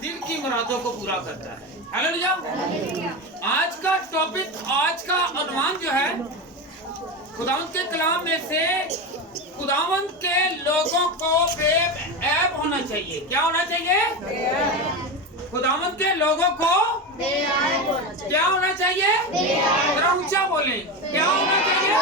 दिल की मुरादों को पूरा करता है। हालेलुया। आज का टॉपिक, आज का अनुमान जो है, खुदावंद के कलाम में से खुदावंद के लोगों को बेऐब होना चाहिए। क्या होना चाहिए? खुदावंद के लोगों को क्या होना चाहिए? जरा ऊंचा बोले, क्या होना चाहिए?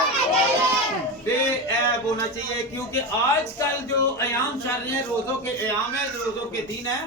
बेऐब होना चाहिए। क्योंकि आजकल जो अयाम चल रहे हैं, रोजों के अयाम है, रोजों के दिन है,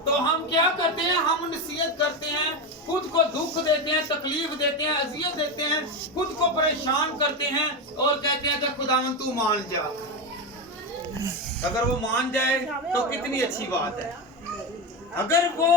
तो हम क्या करते हैं? हम नसीहत करते हैं, खुद को दुख देते हैं, तकलीफ देते हैं, अजियत देते हैं, खुद को परेशान करते हैं और कहते हैं कि खुदावंद तू मान जा। अगर वो मान जाए तो कितनी अच्छी बात है। अगर वो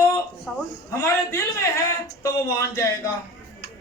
हमारे दिल में है तो वो मान जाएगा।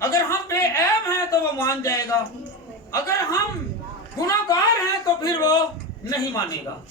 अगर हम बेऐब हैं तो वो मान जाएगा। अगर हम गुनाहगार हैं तो फिर वो नहीं मानेगा,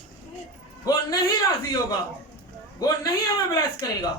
वो नहीं राजी होगा, वो नहीं हमें ब्लेस करेगा।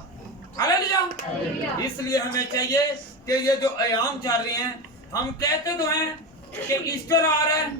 हालेलुया। इसलिए हमें चाहिए कि ये जो अयाम चल रहे हैं, हम कहते तो हैं कि ईस्टर आ रहा है,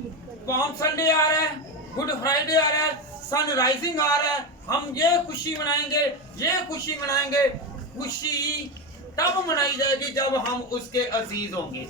पाम संडे आ रहा है, गुड फ्राइडे आ रहा है, सन राइजिंग आ रहा है, हम ये खुशी मनाएंगे, ये खुशी मनाएंगे। खुशी तब मनाई जाएगी जब हम उसके अजीज होंगे,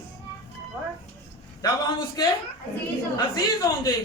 जब हम उसके अजीज होंगे।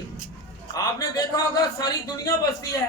आपने देखा होगा सारी दुनिया बसती है,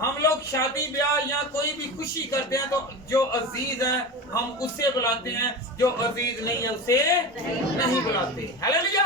हम लोग शादी ब्याह या कोई भी खुशी करते हैं तो जो अजीज है हम उससे बुलाते हैं, जो अजीज नहीं है उसे नहीं बुलाते। हालेलुया।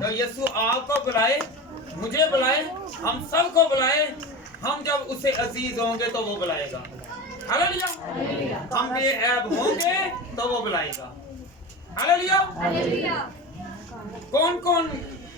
तो यीशु आपको बुलाए, मुझे बुलाए, हम सबको बुलाए। हम जब उसे अजीज होंगे तो वो बुलाएगा। हालेलुया। हम बेऐब होंगे तो वो बुलाएगा। हालेलुया। कौन कौन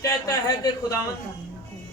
कहता है कि खुदावंद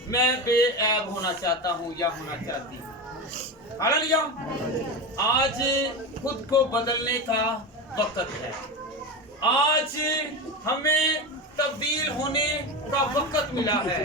मैं बेऐब होना चाहता हूँ या होना चाहती हूँ? हालेलुया। आज खुद को बदलने का वक्त है। आज हमें तब्दील होने का वक्त मिला है।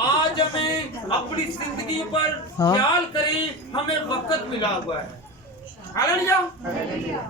आज हमें अपनी जिंदगी पर ख्याल करें, हमें वक्त मिला हुआ है। हालेलुया।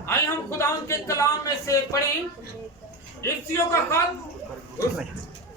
आइए हम खुदावंद के कलाम में से पढ़ें इफिसियों का खत,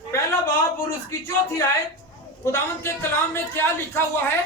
पहला बाब और उसकी चौथी आयत। खुदावंद के कलाम में क्या लिखा हुआ है?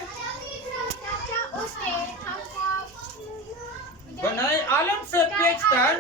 बनाए आलम से पेश कर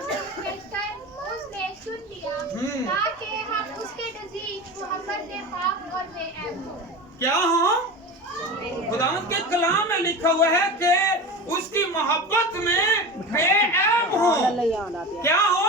उसने सुन लिया ताकि हम उसके नज़दीक मोहब्बत में पाक और बेऐब हो। क्या हो? खुदावंद के कलाम में लिखा हुआ है कि उसकी मोहब्बत में बेऐब हो। क्या हो?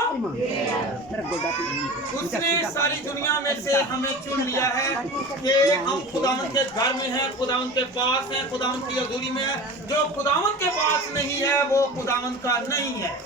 उसने सारी दुनिया में से हमें चुन लिया है कि हम खुदावंद के घर में हैं, खुदावंद के पास हैं, खुदावंद की हज़ूरी में है। जो खुदावंद के पास नहीं है वो खुदावंद का नहीं है।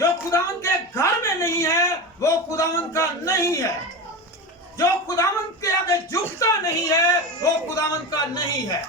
जो खुदावंद के घर में नहीं है वो खुदावंद का नहीं है। जो खुदावंद के आगे झुकता नहीं है वो खुदावंद का नहीं है।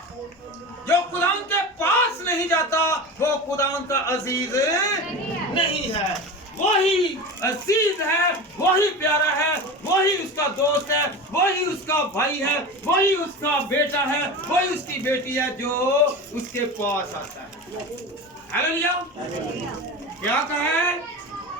जो खुदावंद के पास नहीं जाता वो खुदावंद का अजीज नहीं है। वही अजीज है, वही प्यारा है, वही उसका दोस्त है, वही उसका भाई है, वही उसका बेटा है, वही उसकी बेटी है जो उसके पास आता है। हालेलुया। क्या कहा है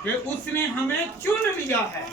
कि उसने हमें चुन लिया है।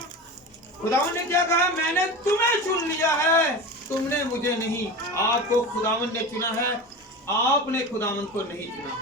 खुदावंद ने क्या कहा? मैंने तुम्हें चुन लिया है, तुमने मुझे नहीं। आपको खुदावंद ने चुना है, आपने खुदावंद को नहीं चुना।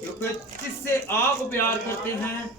क्योंकि जिससे आप प्यार करते हैं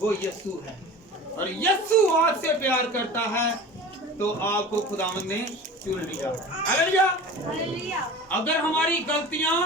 वो यीशु है, और यीशु आपसे प्यार करता है तो आपको खुदावंद ने चुन लिया। हालेलुया। अगर हमारी गलतियां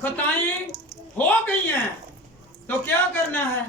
खताएं हो गई हैं तो क्या करना है?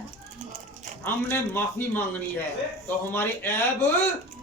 हमने माफी मांगनी है, तो हमारे ऐब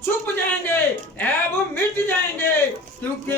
छुप जाएंगे, ऐब मिट जाएंगे। क्योंकि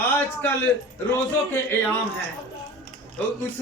आजकल रोजों के अयाम हैं, तो उस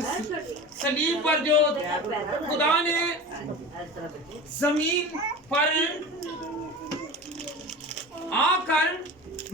सलीब पर जो खुदा ने जमीन पर आकर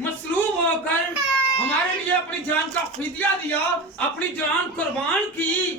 मसलूब होकर हमारे लिए अपनी जान का फिदिया दिया, अपनी जान कुर्बान की,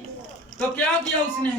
तो क्या किया उसने?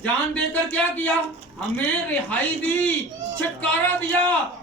जान देकर क्या किया? हमें रिहाई दी, छुटकारा दिया,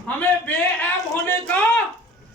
हमें बेऐब होने का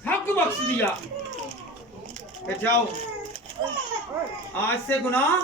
हक बख्श दिया। कि जाओ आज से गुनाह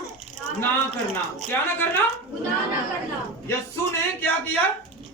ना करना। क्या ना करना? गुनाह ना करना। यीशु ने क्या किया?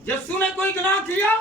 यीशु ने कोई गुनाह किया?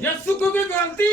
यीशु को कोई गलती,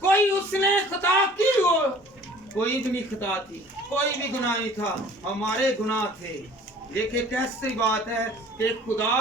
कोई उसने खता की हो? कोई भी नहीं खता थी। कोई भी गुनाह नहीं था, हमारे गुनाह थे। देखिए कैसी बात है कि खुदा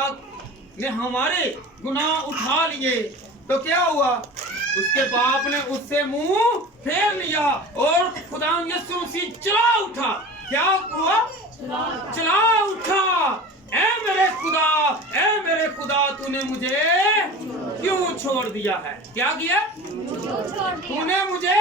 ने हमारे गुनाह उठा लिए, तो क्या हुआ, उसके बाप ने उससे मुंह फेर लिया और खुदा यीशु मसीह चला उठा। क्या हुआ, चला उठा। ऐ मेरे खुदा तूने मुझे क्यों छोड़ दिया है? क्या किया, तूने मुझे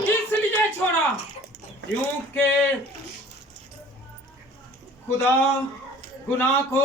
किस लिए छोड़ा? क्योंकि खुदा गुनाह को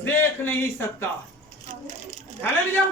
देख नहीं सकता। हालेलुया।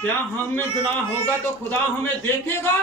क्या हम में गुनाह होगा तो खुदा हमें देखेगा,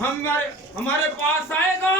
हमारे पास आएगा,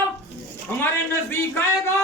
हमारे नजदीक आएगा,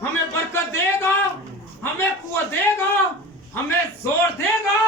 हमें बरकत देगा, हमें कुव्वत देगा, हमें जोर देगा?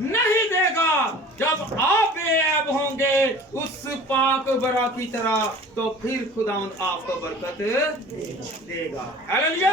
नहीं देगा। जब आप बेऐब होंगे उस पाक बरा की तरह, तो फिर खुदा आपको बरकत देगा। Hallelujah,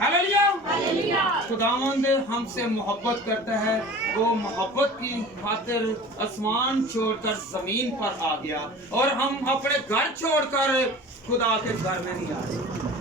hallelujah. खुदावंद हमसे मोहब्बत करता है। वो मोहब्बत की खातिर आसमान छोड़कर जमीन पर आ गया, और हम अपने घर छोड़कर खुदा के घर में नहीं आए।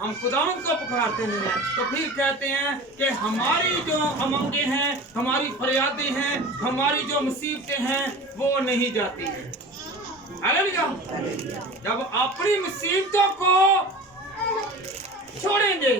हम खुदावंद को पुकारते नहीं हैं, तो फिर कहते हैं कि हमारी जो अमंगे हैं, हमारी फरियादें हैं, हमारी जो मुसीबतें हैं, वो नहीं जाती हैं। हालेलुया। जब अपनी मुसीबतों को छोड़ेंगे,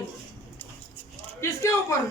किसके ऊपर?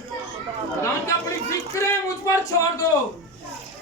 खुदा की अपनी फिक्रें मुझ पर छोड़ दो।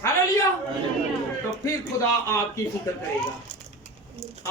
हालेलुया। तो फिर खुदा आपकी फिक्र करेगा।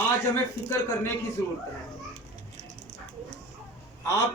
आज हमें फिक्र करने की जरूरत है। आप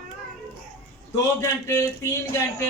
2 घंटे 3 घंटे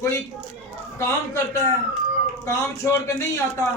कोई काम करता है, काम छोड़ के नहीं आता,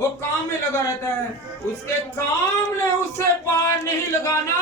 वो काम में लगा रहता है। उसके काम ने उससे पार नहीं लगाना,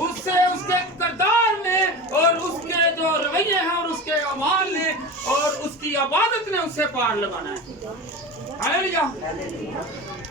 उससे उसके किरदार ने और उसके जो रवैये हैं और उसके अमाल ने और उसकी इबादत ने उससे पार लगाना है। हालेलुया।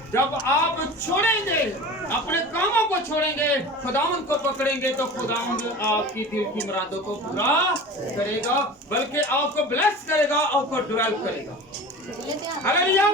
जब आप छोड़ेंगे, अपने कामों को छोड़ेंगे, खुदावंद को पकड़ेंगे, तो खुदावंद आपकी दिल की मुरादों को पूरा करेगा, बल्कि आपको ब्लेस करेगा, आपको डेवलप करेगा। Hallelujah,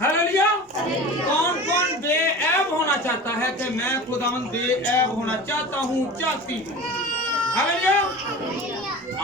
hallelujah. कौन कौन बेऐब होना चाहता है कि मैं खुदावंद बेऐब होना चाहता हूँ, चाहती हूँ? हालेलुया।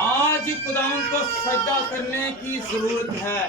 आज खुदावंद को सजदा करने की जरूरत है।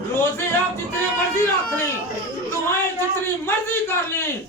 रोजे आप जितने मर्जी रख लें, दुआएं जितनी मर्जी कर लें,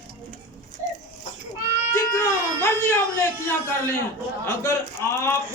जितना मर्जी आप नेकियां कर लें, अगर आप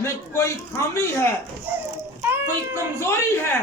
में कोई खामी है, कोई कमजोरी है,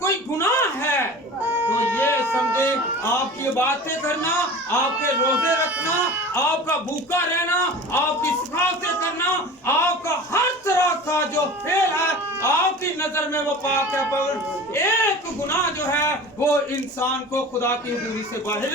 कोई गुनाह है, तो ये समझे आपकी बातें करना, आपके रोजे रखना, आपका भूखा रहना, आपकी सखावतें करना, आपका हर तरह का जो फेल है आपकी नजर में वो पाक है, पर एक गुनाह जो है वो इंसान को खुदा की हुजूरी से बाहर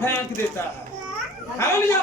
फेंक देता है। हालेलुया।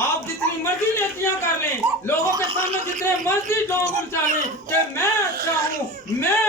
आप जितनी मर्जी नेकियां कर लें, लोगों के सामने जितने मर्जी डोंग उठा लें कि मैं अच्छा हूँ, मैं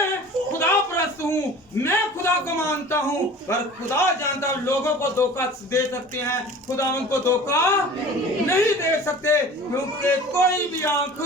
खुदा परस्त हूँ, मैं खुदा को मानता हूँ, पर खुदा जानता है लोगों को धोखा दे सकते हैं, खुदा उनको धोखा नहीं दे सकते, क्योंकि कोई भी आंख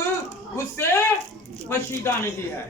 उससे पशीदा नहीं है।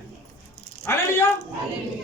हालेलुया।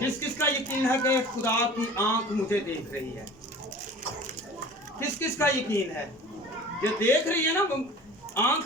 किस किस का यकीन है कि खुदा की आंख मुझे देख रही है? किस किस का यकीन है? जो देख रही है ना आंख,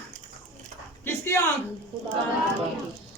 किसकी आंख?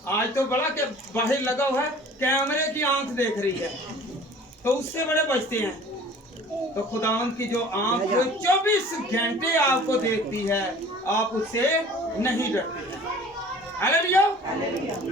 आज तो बड़ा के बाहर लगा हुआ है, कैमरे की आंख देख रही है, तो उससे बड़े बचते हैं। तो खुदावंद की जो आंख 24 घंटे आपको देखती है, आप उससे नहीं डरते हैं। हालेलुया।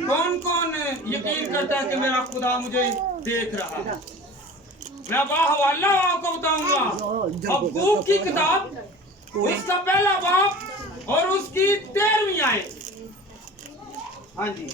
कौन कौन यकीन करता है कि मेरा खुदा मुझे देख रहा है? मैं बाहवाला आपको बताऊंगा। हबक्कूक की किताब, उसका पहला बाब और उसकी 13वीं आयत। हाँ जी,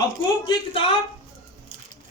हबक्कूक की किताब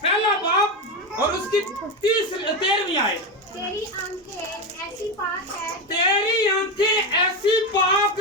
पहला बाब और उसकी 13वीं आयत। तेरी आंखें ऐसी पाक है, तेरी आंखें ऐसी पाक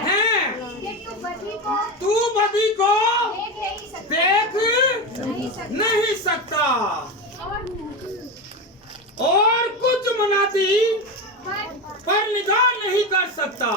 हैं कि तू बदी को देख नहीं सकता और कुछ मनाती पर निगाह नहीं कर सकता।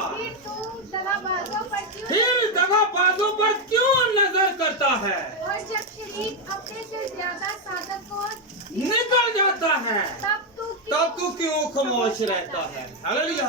फिर दगाबाजों पर क्यों नजर करता है? और जब शरीक अपने से ज्यादा साधक को निकल जाता है, तब तब तू क्यों खामोश रहता है? हालेलुया।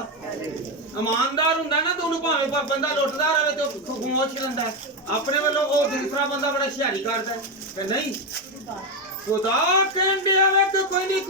ईमानदार हुंदा ना तो उन्हें भावें बंदा लुटदा रहे तो खामोश रहंदा है। अपने वालों वो दूसरा बंदा बड़ा होशियारी करदा है कि नहीं खुदा कहन दिया है कि कोई नहीं,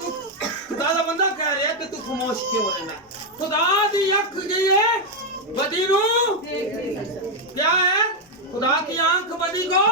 खुदा दा बंदा कह रहा है कि तू खामोश क्यों रहना? खुदा दी अख गई है बदी नू क्या है? खुदा की आंख बदी को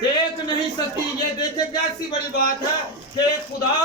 देख नहीं सकती। ये देखे कैसी बड़ी बात है कि खुदा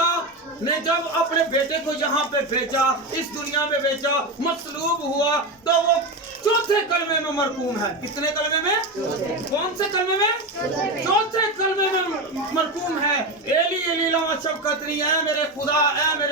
ने जब अपने बेटे को यहाँ पे भेजा, इस दुनिया में भेजा, मसलूब हुआ, तो वो चौथे कलमे में मरकूम है। कितने कलमे में? कौन से कलमे में? चौथे कलमे में मरकूम है। एली एली लमा शफ़क़तनी, ऐ मेरे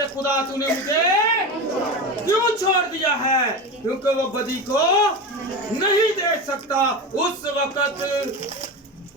खुदा तूने मुझे क्यों छोड़ दिया है? क्योंकि वो बदी को नहीं देख सकता। उस वक्त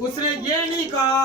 उसने ये नहीं कहा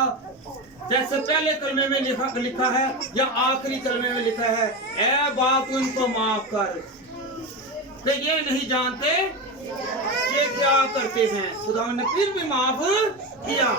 जैसे पहले कलमे में लिखा है या आखिरी कलमे में लिखा है, ऐ बाप इनको माफ कर, कि ये नहीं जानते ये क्या करते हैं। खुदा ने फिर भी माफ किया।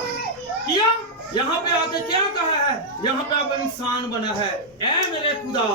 यहाँ पे आके क्या कहा है? यहाँ पे अब इंसान बना है। ऐ मेरे खुदा,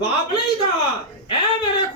बाप नहीं कहा ऐ मेरे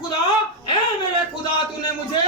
खुदा तूने मुझे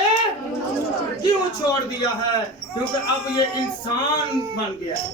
क्यों छोड़ दिया है? क्योंकि अब ये इंसान बन गया है।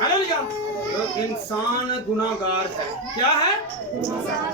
हालेलुया। तो इंसान गुनाहगार है। क्या है?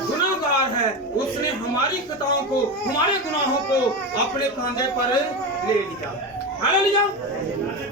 गुनाहगार है। उसने हमारी खताओं को, हमारे गुनाहों को अपने कंधे पर ले लिया। हालेलुया।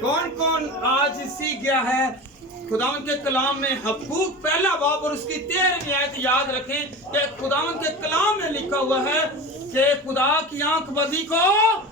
कौन कौन आज सीख गया है? खुदावंद के कलाम में हबक्कूक पहला बाब और उसकी 13वीं आयत याद रखें कि खुदावंद के कलाम में लिखा हुआ है कि खुदा की आंख बदी को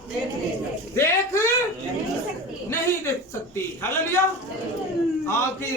देख नहीं देख सकती। हालेलुया। आपकी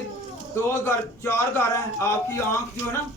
2 घर 4 घर है, आपकी आंख जो है ना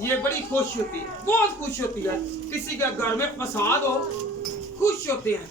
ये बड़ी खुश होती है, बहुत खुश होती है। किसी के घर में फसाद हो खुश होते हैं,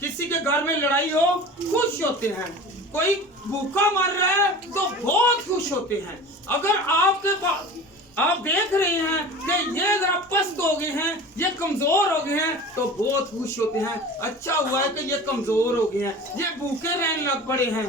किसी के घर में लड़ाई हो खुश होते हैं, कोई भूखा मर रहा है तो बहुत खुश होते हैं। अगर आपके पास आप देख रहे हैं कि ये जरा पस्त हो गए हैं, ये कमजोर हो गए हैं, तो बहुत खुश होते हैं। अच्छा हुआ है कि ये कमजोर हो गए हैं, ये भूखे रहने लग पड़े हैं।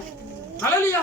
हालेलुया।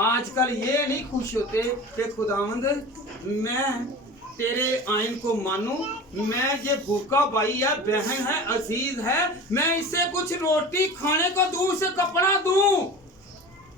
आजकल ये नहीं खुश होते कि खुदावंद मैं तेरे आइन को मानूं, मैं ये भूखा भाई है, बहन है, अजीज है, मैं इसे कुछ रोटी खाने को दूं, उसे कपड़ा दूं।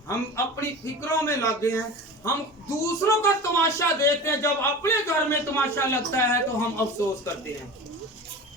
हम अपनी फिक्रों में लगे हैं, हम दूसरों का तमाशा देखते हैं। जब अपने घर में तमाशा लगता है तो हम अफसोस करते हैं।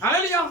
हालेलुया।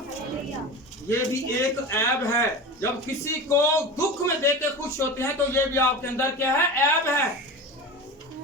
ये भी एक ऐब है। जब किसी को दुख में देख के खुश होते हैं तो ये भी आपके अंदर क्या है? ऐब है।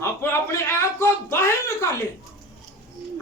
आप अपने ऐब को बाहर निकालें।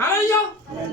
हालेलुया।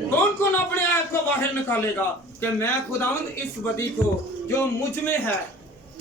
कौन कौन अपने ऐब को बाहर निकालेगा कि मैं खुदावंद इस बदी को जो मुझ में है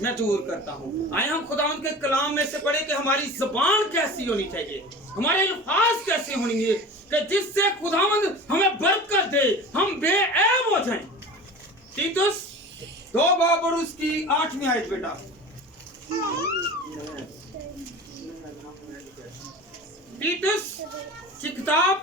मैं दूर करता हूँ। आए हम खुदावंद के कलाम में से पढ़े कि हमारी जुबान कैसी होनी चाहिए, हमारे अल्फाज कैसे होंगे कि जिससे खुदावंद हमें बरकत दे, हम बेऐब हो जाएं। तीतुस 2 बाब और उसकी 8वीं आयत बेटा। तीतुस की किताब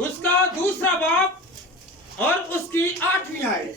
उसका 2रा बाब और उसकी 8वीं आयत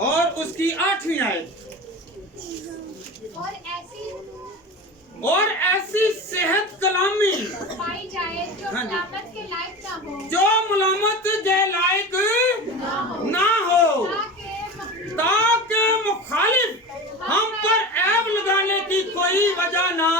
और उसकी 8वीं आयत। और ऐसी सेहत कलामी पाई जाए जो मुलामत के लायक ना हो, जो मुलामत के लायक ना हो, ताकि मुखालिफ हम पर ऐब लगाने की कोई वजह ना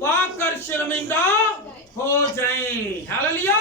पाकर शर्मिंदा हो जाएं। हालेलुया।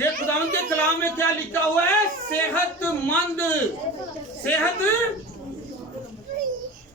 ये खुदावंद के कलाम में क्या लिखा हुआ है?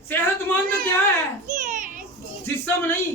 सेहतमंद क्या है? जिस्म नहीं,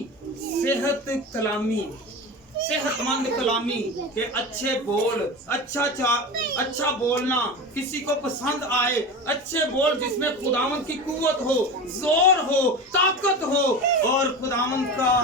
सेहतमंद कलामी के अच्छे बोल, अच्छा बोलना, किसी को पसंद आए, अच्छे बोल जिसमें खुदावंद की कुव्वत हो, जोर हो, ताकत हो। और खुदावंद का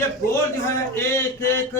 ये बोल जो है एक एक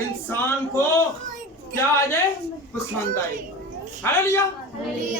इंसान को क्या आ जाए? पसंद आए। हालेलुया।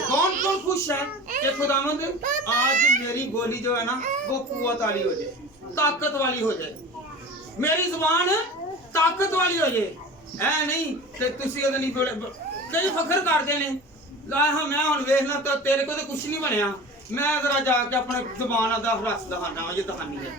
कौन कौन खुश है कि खुदावंद आज मेरी बोली जो है ना वो कुव्वत वाली हो जाए, ताकत वाली हो जाए, मेरी जुबान ताकत वाली हो जाए। ऐ नहीं कि तुसी ओदे नहीं बड़े कई फखर करते ने ला हाँ मैं हुण वेखना तो तेरे को तो कुछ नहीं बनया, मैं जरा जाके अपने जुबान दा रस दहाना ये दहानी है।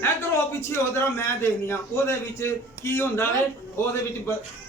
इधर आओ पीछे उधर मैं देखनी ਉਹਦੇ ਵਿੱਚ ਕੀ ਹੁੰਦਾ ਵੇ ਉਹਦੇ ਵਿੱਚ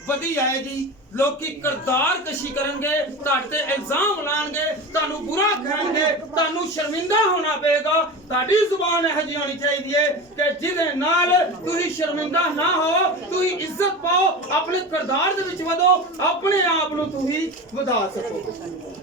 ਬਦੀ ਆਏਗੀ ਲੋਕੀ ਕਰਤਾਰ ਕਸ਼ੀ ਕਰਨਗੇ ਤੁਹਾਡੇ ਤੇ ਇਲਜ਼ਾਮ ਲਾਣਗੇ ਤੁਹਾਨੂੰ ਬੁਰਾ ਕਹਿਣਗੇ ਤੁਹਾਨੂੰ ਸ਼ਰਮਿੰਦਾ ਹੋਣਾ ਪਏਗਾ ਤੁਹਾਡੀ ਜ਼ੁਬਾਨ ਇਹ ਜਿਹੀ ਹੋਣੀ ਚਾਹੀਦੀ ਹੈ ਕਿ ਜਿਹਦੇ ਨਾਲ ਤੁਸੀਂ ਸ਼ਰਮਿੰਦਾ ਨਾ ਹੋ ਤੁਸੀਂ ਇੱਜ਼ਤ ਪਾਓ ਆਪਣੇ ਕਰਤਾਰ ਦੇ ਵਿੱਚ ਵਧੋ ਆਪਣੇ ਆਪ ਨੂੰ ਤੁਸੀਂ ਵਧਾ ਸਕੋ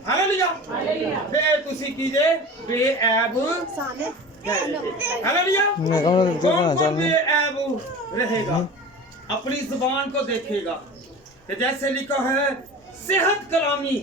ਹਾਲੇਲੂਇਆ ਫੇਰ ਤੁਸੀਂ ਕੀਜੇ ਬੇऐਬ हालेलुया कौन बेऐब रहेगा अपनी जुबान को देखेगा कि जैसे लिखा है सेहत कलामी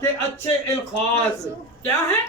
के अच्छे अल्फाज क्या है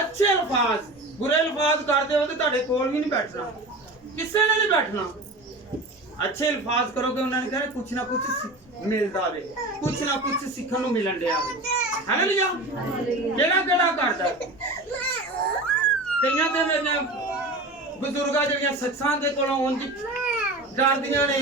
अच्छे अल्फाज बुरे अल्फाज करते हो तो ਤੁਹਾਡੇ ਕੋਲ भी नहीं बैठना किसी ने नहीं बैठना अच्छे अल्फाज करोगे उन्होंने कहना कुछ ना कुछ मिलता वे कुछ ना कुछ सीखने को मिलन दिया हालेलुया केड़ा करदा कईयां ते मेरियां बुजुर्गां ਜਿਹੜੀਆਂ ਸੱਸਾਂ ਦੇ ਕੋਲੋਂ ਉਂਝ ਡਰਦੀਆਂ ਨੇ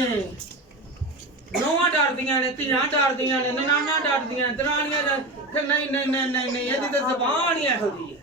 ਨੌਵਾਂ ਡਰਦੀਆਂ ਨੇ ਧੀਆਂ ਡਰਦੀਆਂ ਨੇ ਨਨਾਣਾ ਡਰਦੀਆਂ ਦਰਾਣੀਆਂ ਕਿ ਨਹੀਂ ਇਹਦੀ ਤਾਂ ਜ਼ਬਾਨ ਹੀ ਇਹੋ ਜਿਹੀ ਹੈ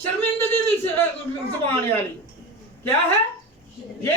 शर्मिंदगी की जुबान वाली क्या है ये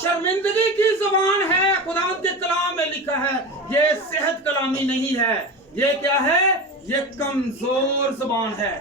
शर्मिंदगी की जुबान है खुदा के कलाम में लिखा है ये सेहत कलामी नहीं है ये क्या है ये कमजोर जुबान है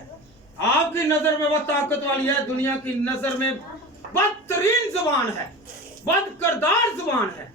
आपकी नजर में वो ताकत वाली है दुनिया की नजर में बदतरीन जुबान है बद किरदार जुबान है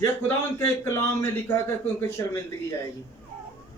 ये खुदा के कलाम में लिखा है कि उनकी शर्मिंदगी आएगी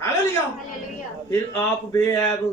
हालेलुया फिर आप बेऐब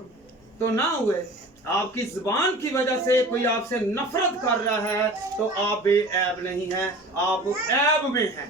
तो ना हुए आपकी जुबान की वजह से कोई आपसे नफरत कर रहा है तो आप बेऐब नहीं हैं आप ऐब में हैं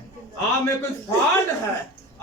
आप में कोई फॉल्ट है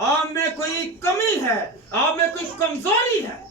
आप में कोई कमी है आप में कोई कमजोरी है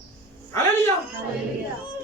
हालेलुया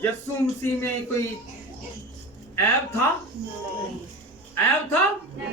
यीशु मसीह में कोई ऐब था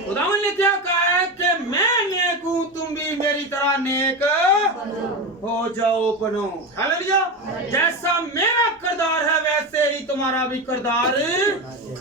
खुदावन ने क्या कहा है कि मैं नेक हूं तुम भी मेरी तरह नेक हो जाओ बनो हालेलुया जैसा मेरा किरदार है वैसे ही तुम्हारा भी किरदार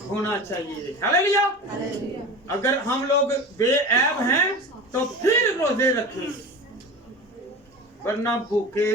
होना चाहिए हालेलुया अगर हम लोग बेऐब हैं तो फिर रोजे रखें वरना भूखे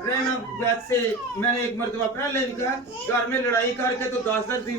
रहना वैसे मैंने एक मर्तबा पहले भी कहा घर में लड़ाई करके तो 10-10 दिन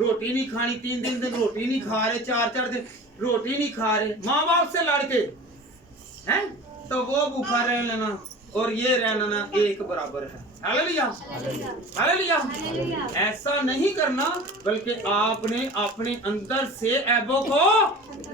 रोटी नहीं खानी 3 दिन रोटी नहीं खा रहे 4-4 दिन रोटी नहीं खा रहे माँ बाप से लड़के हैं तो वो भूखा रह लेना और ये रहना ना एक बराबर है हालेलुया ऐसा नहीं करना बल्कि आपने अपने अंदर से ऐबों को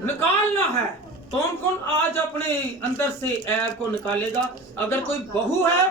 निकालना है कौन कौन आज अपने अंदर से ऐब को निकालेगा अगर कोई बहू है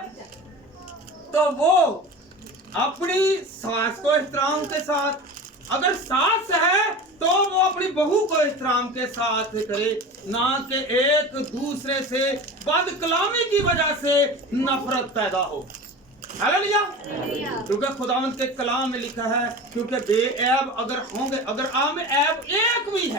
तो वो अपनी सास को एहतराम के साथ अगर सास है तो वो अपनी बहू को एहतराम के साथ करे ना कि एक दूसरे से बदकलामी की वजह से नफरत पैदा हो हालेलुया क्योंकि खुदावंद के कलाम में लिखा है क्योंकि बेऐब अगर होंगे अगर आप में ऐब एक भी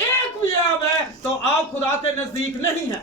ऐब है तो आप खुदा के नजदीक नहीं हैं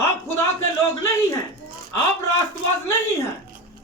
आप खुदा के लोग नहीं हैं आप रास्तबाज नहीं हैं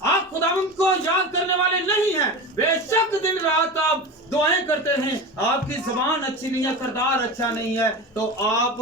आप खुदावंद को याद करने वाले नहीं हैं बेशक दिन रात आप दुआएं करते हैं आपकी जुबान अच्छी नहीं है किरदार अच्छा नहीं है तो आप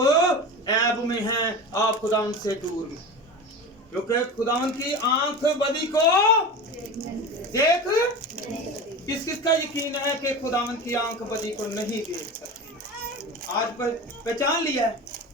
ऐब में हैं आप खुदावंद से दूर में क्योंकि खुदावंद की आंख बदी को देख किस का यकीन है कि खुदावंद की आंख बदी को नहीं देख सकती आज पहचान लिया है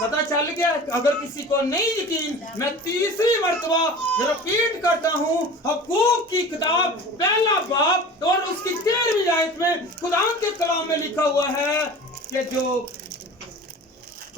पता चल गया अगर किसी को नहीं यकीन मैं तीसरी मर्तबा रिपीट करता हूँ हकूक की किताब पहला बाब और उसकी 13वीं आयत में खुदा के कलाम में लिखा हुआ है कि जो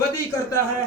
बदी करता है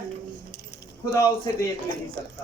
खुदा उसे देख नहीं सकता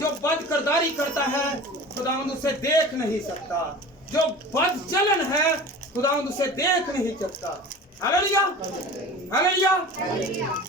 जो बदकिरदारी करता है खुदा उसे देख नहीं सकता जो बदचलन है खुदा उसे देख नहीं सकता हालेलुया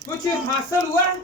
कुछ हासिल हुआ है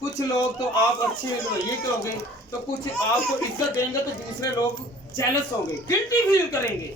कुछ लोग तो आप अच्छे रवैये करोगे तो कुछ आपको इज्जत देंगे तो दूसरे लोग जेलस होंगे गिल्टी फील करेंगे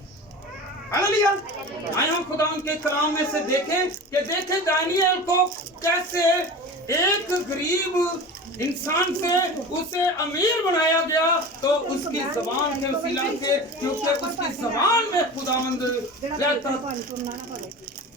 हालेलुया आए हम खुदा के कलाम में से देखें दानियल को कैसे एक गरीब इंसान से उसे अमीर बनाया गया तो उसकी जबान के वसीला से क्योंकि उसकी जबान में खुदावंद रहता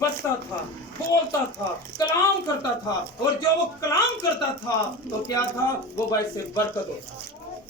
बसता था बोलता था कलाम करता था और जो वो कलाम करता था तो क्या था वो वैसे बरकत होता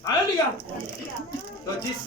हालेलुया। तो जिस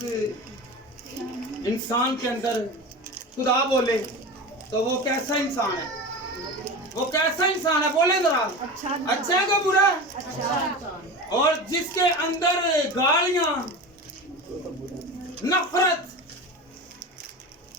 इंसान के अंदर खुदा बोले तो वो कैसा इंसान है? वो कैसा इंसान है? बोले जरा। अच्छा है कि बुरा है? और जिसके अंदर गालियां, नफरत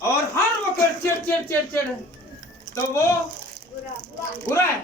और हर वक्त चिड़ तो वो बुरा है।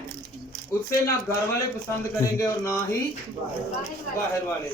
उससे ना घर वाले पसंद करेंगे और ना ही बाहर वाले।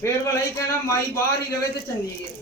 फिर वाला ही कहना माई बाहर ही रहे तो चंगी है,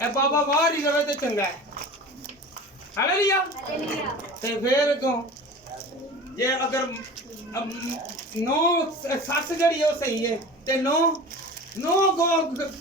ए बाबा बाहर ही रहे तो चंगा है। हालेलुया। ते फिर को ये अगर नो सस जड़ी है सही है ते नो गो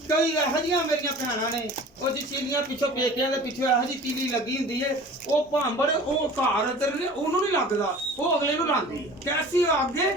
कई हजियां मेरियां भैणां ने ਉਹ ਚੀਲੀਆਂ ਪਿੱਛੋਂ ਪੇਕਿਆਂ ਦੇ ਪਿੱਛੇ ਇਹੋ ਜੀ ਤੀਲੀ ਲੱਗੀ ਹੁੰਦੀ ਏ, ਉਹ ਭਾਂਬੜ ਉਹ ਘਰ ਅੰਦਰ ਨੇ ਉਹਨੂੰ ਨਹੀਂ ਲੱਗਦਾ, ਉਹ ਅਗਲੇ ਨੂੰ ਲਾਂਦੀ। ਕੈਸੀ ਅੱਗੇ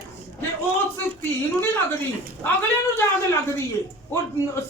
ਕਿ ਉਸ ਧੀ ਨੂੰ ਨਹੀਂ ਲੱਗਦੀ, ਅਗਲੇ ਨੂੰ ਜਾ ਕੇ ਲੱਗਦੀ ਏ, ਉਹ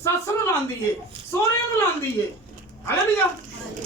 ਸੱਸ ਨੂੰ ਲਾਂਦੀ ਏ, ਸੋਹਰੇ ਨੂੰ ਲਾਂਦੀ ਏ। ਹਾਲੇਲੂਇਆ।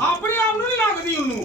ਆਪਣੇ ਆਪ ਨੂੰ ਨਹੀਂ ਲੱਗਦੀ ਉਹਨੂੰ।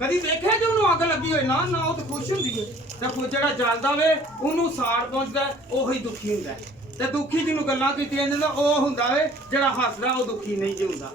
ਕਦੀ ਦੇਖਿਆ ਜੇ ਉਹਨੂੰ ਅੱਗ ਲੱਗੀ ਹੋਏ? ਨਾ ਨਾ, ਉਹ ਤਾਂ ਖੁਸ਼ ਹੁੰਦੀ ਏ। ਤੇ ਜਿਹੜਾ ਜਲਦਾ ਵੇ ਉਹਨੂੰ ਸਾੜ ਪਹੁੰਚਦਾ, ਉਹੀ ਦੁਖੀ ਹੁੰਦਾ। ਤੇ ਦੁਖੀ ਜਿਹਨੂੰ ਗੱਲਾਂ ਕੀਤੀਆਂ ਜਾਂਦਾ ਉਹ ਹੁੰਦਾ ਵੇ, ਜਿਹੜਾ ਹੱਸਦਾ ਉਹ ਦੁਖੀ नहीं जी ਹੁੰਦਾ।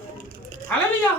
हालेलुया।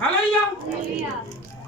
हालेलुया।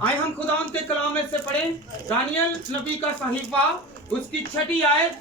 आए हम खुदा के कलाम में से पढ़े दानियल नबी का सहीफा, उसकी 6ठी आयत,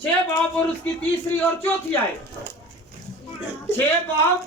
6 बाब और उसकी 3री और 4थी आयत। 6 बाब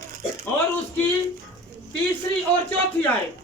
और उसकी 3री और 4थी आयत।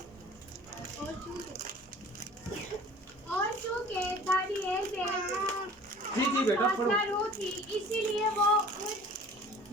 और चूंकि दानियेल में जी बेटा पढ़ो। रूह थी, इसीलिए वो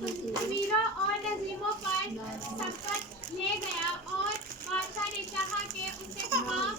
उन अमीरों और नजीमों पर संकट ले गया और बादशाह ने चाहा कि उसे तमाम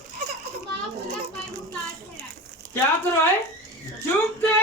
मुल्क पर मुख्तार ठहराए। क्या करवाए? चूंकि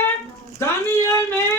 दानियल में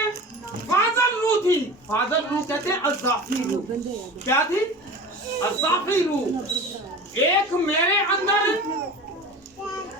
फाजल रूह थी। फाजल रूह कहते हैं अज़ाफ़ी रूह। क्या थी? अज़ाफ़ी रूह। एक मेरे अंदर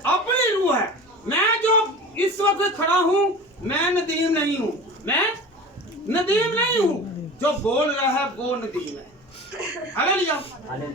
अपनी रूह है। मैं जो इस वक्त खड़ा हूँ मैं नदीम नहीं हूँ, मैं नदीम नहीं हूँ। जो बोल रहा है वो नदीम है। हालेलुया।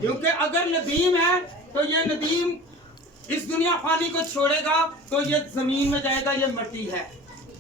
क्योंकि अगर नदीम है तो ये नदीम इस दुनिया फानी को छोड़ेगा तो ये जमीन में जाएगा, ये मिट्टी है।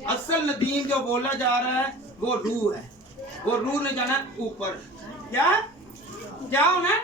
असल नदीम जो बोला जा रहा है वो रूह है। वो रूह ने जाना ऊपर। क्या होना है?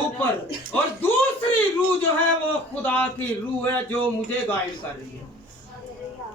ऊपर। और दूसरी रूह जो है वो खुदा की रूह है जो मुझे गाइड कर रही है।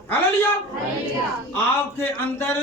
हालेलुया। आपके अंदर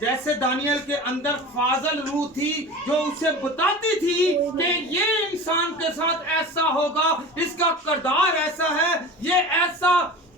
जैसे दानियल के अंदर फाजल रूह थी जो उसे बताती थी कि ये इंसान के साथ ऐसा होगा, इसका किरदार ऐसा है, ये ऐसा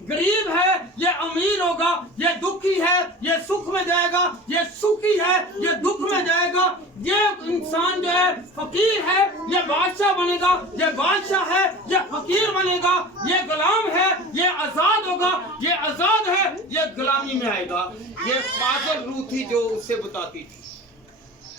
गरीब है, ये अमीर होगा, ये दुखी है, ये सुख में जाएगा, ये सुखी है, ये दुख में जाएगा, ये इंसान जो है फकीर है, ये बादशाह बनेगा, ये बादशाह है, ये फकीर बनेगा, ये गुलाम है, ये आजाद होगा, ये आजाद है, ये गुलामी में आएगा। ये फाजल रूह थी जो उससे बताती थी।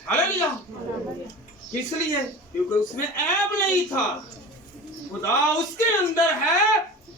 हालेलुया। किस लिए? क्योंकि उसमें ऐब नहीं था। खुदा उसके अंदर है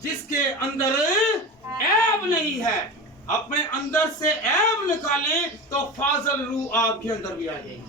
जिसके अंदर ऐब नहीं है। अपने अंदर से ऐब निकालें तो फाजल रूह आपके अंदर भी आ जाएगी।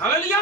हालेलुया।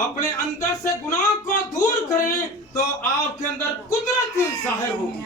अपने अंदर से गुनाह को दूर करें तो आपके अंदर कुदरत जाहिर होगी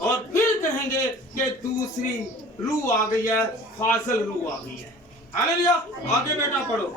और फिर कहेंगे कि दूसरी रूह आ गई है, फाजल रूह आ गई है। हालेलुया। आगे बेटा पढ़ो।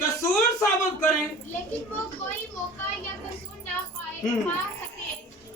कसूर साबित करें, लेकिन वो कोई मौका या कसूर ना पा सके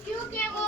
क्योंकि वो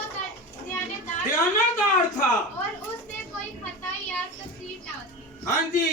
दयानतदार था और उसने कोई खता या तकसीर ना की। हाँ जी,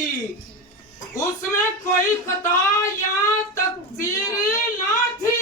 उसमें कोई खता या तकसीर ना थी,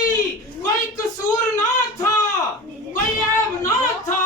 कोई कसूर ना था, कोई ऐब ना था,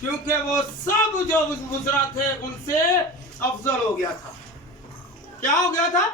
क्योंकि वो सब जो गुजरा थे उनसे अफजल हो गया था। क्या हो गया था?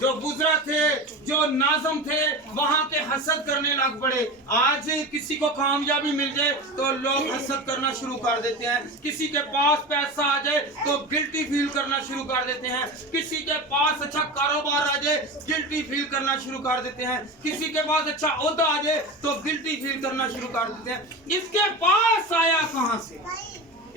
जो गुजरा थे, जो नाज़म थे, वहां के हसद करने लग पड़े। आज किसी को कामयाबी मिल जाए तो लोग हसद करना शुरू कर देते हैं। किसी के पास पैसा आ जाए तो गिल्टी फील करना शुरू कर देते हैं। किसी के पास अच्छा कारोबार आ जाए गिल्टी फील करना शुरू कर देते हैं। किसी के पास अच्छा ओहदा आ जाए तो गिल्टी फील करना शुरू कर देते हैं। इसके पास आया कहां से?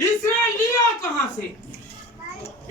इसने लिया कहां से?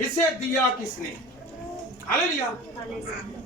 इसे दिया किसने? हालेलुया।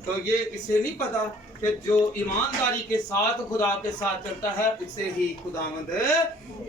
तो ये इसे नहीं पता कि जो ईमानदारी के साथ खुदा के साथ चलता है उसे ही खुदावंद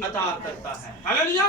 अता करता है। हालेलुया।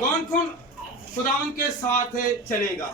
कौन कौन खुदावंद के साथ चलेगा?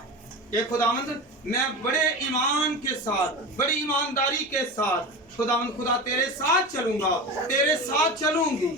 ये खुदावंद मैं बड़े ईमान के साथ, बड़ी ईमानदारी के साथ खुदावंद खुदा तेरे साथ चलूंगा, तेरे साथ चलूंगी।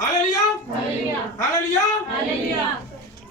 Hallelujah hallelujah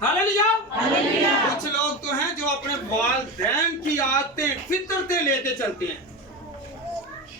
hallelujah. कुछ लोग तो हैं जो अपने वालिदैन की आदतें फितरतें लेके चलते हैं,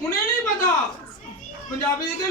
उन्हें नहीं पता पंजाबी के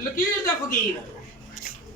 लकीर दे फकीर,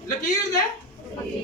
लकीर दे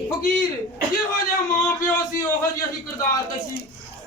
फकीर जिहो जिहा मां प्यो सी ओहो जिही किरदार कशी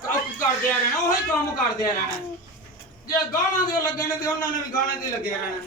करदे रहना, ओही काम करदे रहना। जे गालां दे लगे ने ते उन्हां ने भी गालां दे लगे रहना,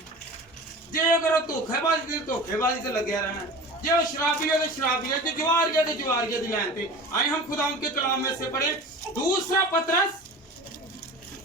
जे अगर धोखेबाजी से लगे रहना, जो शराबी है तो शराबी है, जो जुआरी है तो जुआरी की लाइन पे। आइए हम खुदा उनके कलाम में से पढ़े दूसरा पतरस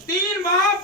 3 बाब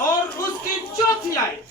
और उसकी 4थी आयत।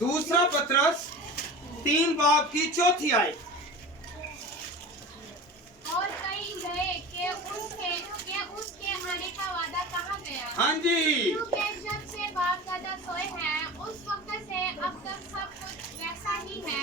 दूसरा पतरस 3 बाब की 4थी आयत। और कई गए कि उसके आने का वादा कहा गया। हाँ जी। क्योंकि जब से बाप दादा सोए हैं उस वक्त से अब तक सब कुछ वैसा ही है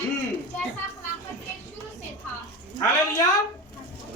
जैसा खिलाफत के शुरू से था। हालेलुया।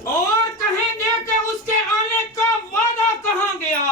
और कहेंगे कि उसके आने का वादा कहाँ गया?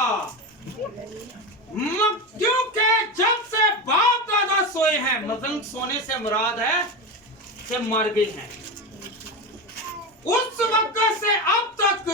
क्योंकि जब से बाप दादा सोए हैं, मतलब सोने से मुराद है कि मर गए हैं, उस वक्त से अब तक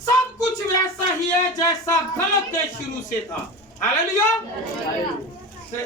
सब कुछ वैसा ही है जैसा खलक के शुरू से था। हालेलुया।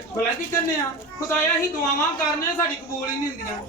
भला की करने आ खुदाया ही दुआवां करने साड़ी कबूल ही नहीं होंदियां।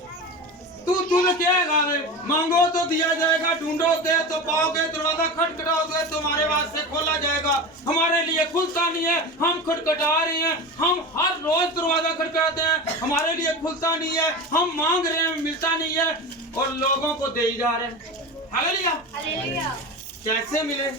तू क्या है? मांगो तो दिया जाएगा, ढूंढोगे तो पाओगे, दरवाजा खटखटाओगे तो तुम्हारे वास्ते खोला जाएगा। हमारे लिए खुलता नहीं है, हम खटखटा रहे हैं, हम हर रोज दरवाजा खटखटाते हैं, हमारे लिए खुलता नहीं है, हम मांग रहे हैं मिलता नहीं है और लोगों को दे जा रहे हैं। हालेलुया। कैसे मिले?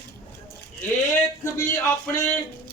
एक भी अपने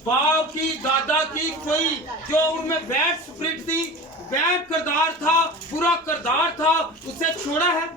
बाप की दादा की कोई जो उनमें बैड स्पिरिट थी, बैड किरदार था, बुरा किरदार था, उसे छोड़ा है।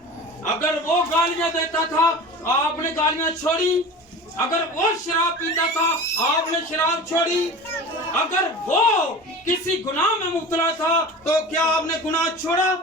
अगर वो गालियां देता था आपने गालियां छोड़ी, अगर वो शराब पीता था आपने शराब छोड़ी, अगर वो किसी गुनाह में मुब्तला था तो क्या आपने गुनाह छोड़ा?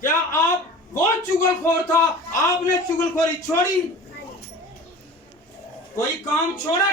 क्या आप वो चुगलखोर था आपने चुगलखोरी छोड़ी? कोई काम छोड़ा?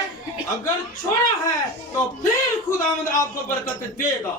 अगर छोड़ा है तो फिर खुदावंद आपको बरकत देगा।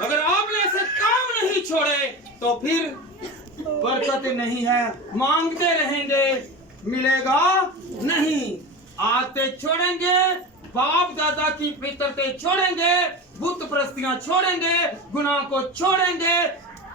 अगर आपने ऐसे काम नहीं छोड़े तो फिर बरकत नहीं है, मांगते रहेंगे मिलेगा नहीं। आते छोड़ेंगे, बाप दादा की फितरतें छोड़ेंगे, बुत परस्तियां छोड़ेंगे, गुनाह को छोड़ेंगे,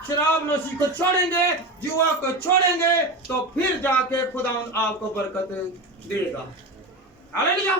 शराब नोशी को छोड़ेंगे, जुआ को छोड़ेंगे तो फिर जाके खुदावंद आपको बरकत देगा। हालेलुया।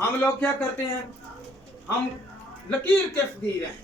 हम लोग क्या करते हैं? हम लकीर के फकीर हैं।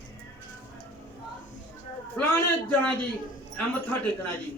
फलाने जाना जी, मत्था टेकना जी,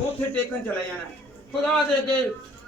उथे टेकन चला जाना, खुदा दे के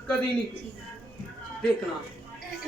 कदी नहीं टेकना।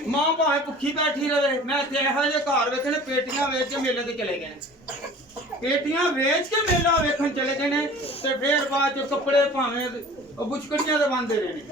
मां भावे भुखी बैठी रहे, मैं यहो जे घर वेखने पेटियां वेच के मेले ते चले गए, पेटियां वेच के मेला वेखन चले गए ने ते फिर बाद च कपड़े भावें बुचकड़ियां दे बंदे रहे।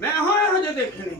मैं यहो जे देखे ने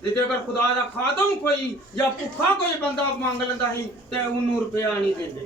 ते जेकर खुदा दा खादम कोई या भुखा कोई बंदा मांग लेंदा ही ते उन्नू रुपया नहीं देंदे।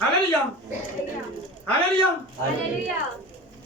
Hallelujah hallelujah.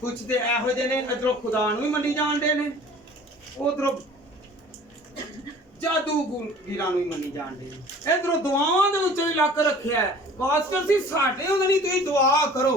कुछ ते यहो जे ने इधरों खुदा नूं ही मन्नी जाणदे ने, उधरों जादूगीरां नूं ही मन्नी जाणदे ने, इधरों दुआवां दे विच लक रखिया है। पास्टर जी साडे हुंदे नहीं, तुसीं दुआ करो,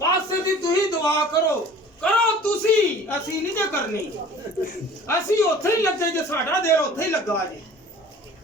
पास्टर जी तुसीं दुआ करो तुसी, असी नहीं जे करनी, असी उत्थे ही लगे जे साडा दिल उत्थे ही लगा जे,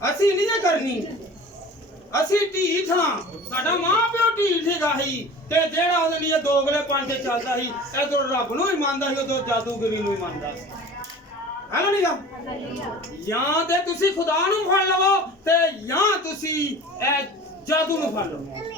असी नहीं जे करनी, असी ढीठ हां, साडा मां प्यो ढीठ हैगा ही ते जेड़ा ओदे लिए दोगले पांडे चलदा ही, इधर रब नूं ही मनदा ही, उधर जादूगरी नूं ही मनदा सी। हालेलुया। या ते तुसी खुदा नूं फड़ लवो ते या तुसी जादू नूं फड़ लवो।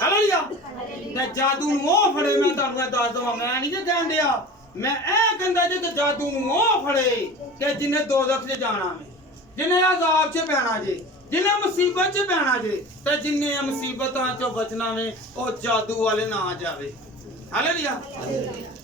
हालेलुया। ते जादू नूं ओ फड़े, मैं तुहानूं दस दवां, मैं नहीं जे कहण दिया, मैं ए कहंदा जे ते जादू नूं ओ फड़े कि जिन्ने दोज़ख च जाना वे, जिन्ने अज़ाब च पैना जे, जिन्ने मुसीबत च पैना जे, ते जिन्ने मुसीबतां चों बचना वे ओ जादू वाले ना जावे। हालेलुया।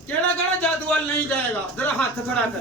केड़ा केड़ा जादू वाल नहीं जाएगा, जरा हाथ खड़ा कर,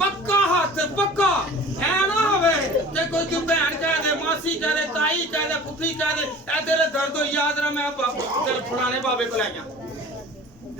पक्का हाथ पक्का। है ना हवे कि कोई तू भैन कह दे, मासी कह दे, ताई कह दे, फुफी कह दे, ए तेरे दर्द हो याद रहा मैं तेरे फलाने बाबे को लाइया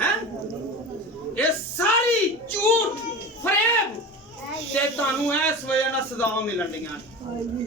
हैं। ये सारी झूठ फरेब ते तानू इस वजह नाल सजावां मिलन दियां।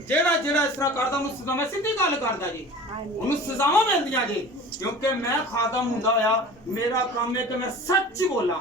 जेड़ा जेड़ा इस तरह करदा उन्हें सजा, मैं सीधी गल करदा जी, उन्हें सजावां मिलदियां जी। क्योंकि मैं खादम हुंदा होया मेरा काम है कि मैं सच बोला,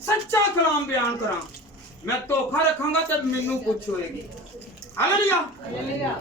सच्चा कलाम बयान करा। मैं धोखा रखांगा तो मैनू कुछ होएगी। Hallelujah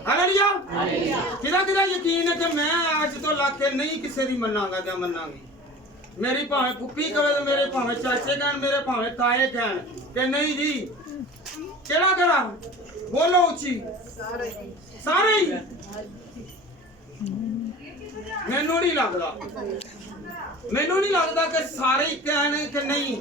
hallelujah. किदा किदा यकीन है कि मैं आज तो लाके नहीं किसी दी मनांगा ते मनांगी। मेरी भावें फुप्पी कहे तो मेरे भावें चाचे कहन, मेरे भावें ताए कहन कि नहीं जी केड़ा केड़ा बोलो उची सारे ही। मैनू नहीं लगता कि सारे ही कहने कि नहीं।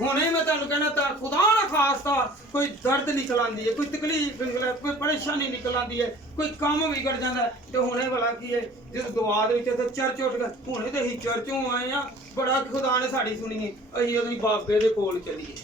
हुणे मैं तुहानू कहना खुदा ना खास्ता कोई दर्द निकल आंदी है, कोई तकलीफ निकल, कोई परेशानी निकल आंदी है, कोई काम बिगड़ जाता है तो हुणे भला की है जो दुआ दे विच ते चर्च उठ गए। हुणे ते असीं चर्चों आए आ, बड़ा खुदा ने साडी सुनी है, असीं ओहदी बाबे दे कोल चलीए।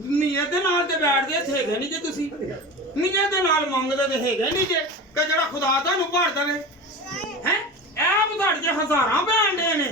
नीयत दे नाल ते बैठदे हैगे नहीं जे तुसीं, नीयत दे नाल मंगदे ते हैगे नहीं जे कि जेड़ा खुदा तुहानू भर देवे हैं। ऐ तुहाडे च हज़ारां भैन दे ने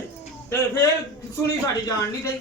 ते फिर सुनी साडी जान नहीं रही।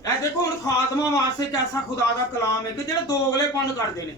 ए देखो हुण खातमा वास्ते एक ऐसा खुदा दा कलाम है कि जेड़े दोगलेपन करदे ने,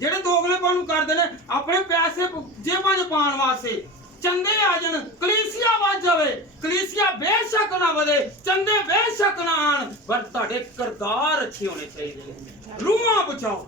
जेड़े दोगलेपन करदे ने अपने पैसे जेबां च पाउण वास्ते चंदे आ जाण, कलीसिया वध जावे, कलीसिया बेशक ना वधे, चंदे बेशक ना आण, पर तुहाडे किरदार अच्छे होने चाहिए। रूहां बचाओ।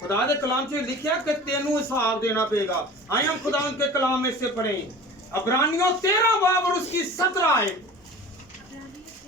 खुदा दे कलाम च लिखिया कि तेनू हिसाब देना पड़ेगा। आए हम खुदा के कलाम में से पढ़े अब्रानियों 13 बाब और उसकी 17 आयत।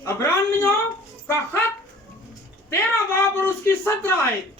अब्रानियों का खत 13 बाब और उसकी 17 आयत।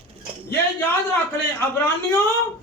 ये याद रख ले। अब्रानियों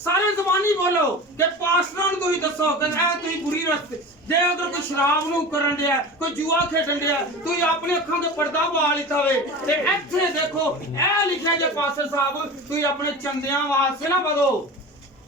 सारे ज़बानी बोलो कि पास्टरां नूं तुसीं दसो कि ऐ तुसीं बुरी रस्ते जे अगर कोई शराब नूं करन दिया, कोई जुआ खेडन दिया, तुसीं अपनी अखां ते पर्दा पा लिता होवे ते इत्थे देखो ऐ लिखिया जे पास्टर साहब तुसीं अपने चंदियां वास्ते ना बधो,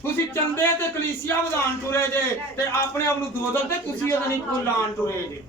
तुसीं चंदे ते कलीसिया वधान टुरे जे ते अपने आप नूं दोदल ते तुसीं ओहदा नहीं भुलान टुरे जे।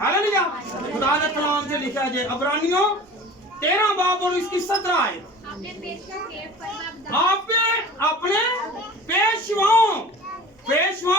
हालेलुया। खुदा दे कलाम च लिखिया जे अब्रानियों 13 बाब और इसकी 17 आयत। आपने अपने पेशवाओं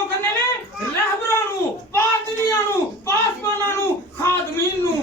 करने ले रहबरां नूं, पादरियां नूं, पासवानां नूं, खादमीन नूं,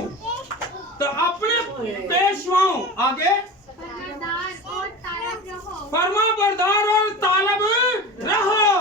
तो अपने पेशवाओं आगे फरमाबरदार और तालब रहो।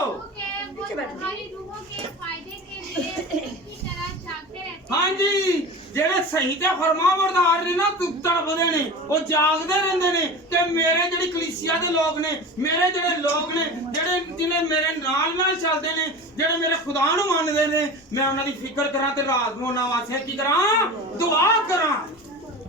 हाँ जी, जेड़े सही ते फरमाबरदार ने ना तड़पदे ने, वो जागदे रहंदे ने कि मेरे जेड़ी कलीसिया दे लोग ने, मेरे जेड़े लोग ने जेड़े जिन्हें मेरे नाल चलदे ने, जेड़े मेरे खुदा नूं मनदे ने, मैं उन्हां दी फिकर करां ते रात नूं उन्हां वास्ते की करां, दुआ करां।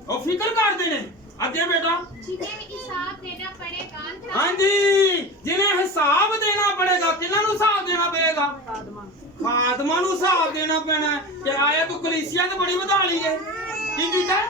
वो फिकर करदे ने। अगे बेटा जिन्हें हिसाब देना पड़ेगा। हाँ जी, जिन्हें हिसाब देना पड़ेगा। किन्हां नूं हिसाब देना पड़ेगा? खादमां नूं हिसाब देना पैना कि आया तू कलीसिया ते बड़ी वधा ली है। की कीता?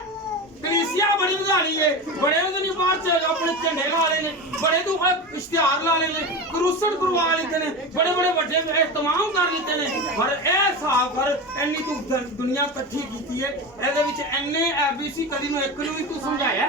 कलीसिया बड़ी वधा ली है। बड़े उहदे नहीं बाहर च अपने झंडे ला ले ने, बड़े तू इश्तिहार ला ले ने, क्रूसड करवा लेते ने, बड़े बड़े वड्डे इहतमाम कर लेते ने। पर ए हिसाब कर इन्नी तू दुनिया इकट्ठी कीती है, इहदे विच इन्ने ABC कदी नूं एक नूं भी तू समझाया?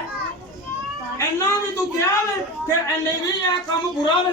इन्ना भी तू क्या वे कि इन्ने भी यह काम बुरा वे,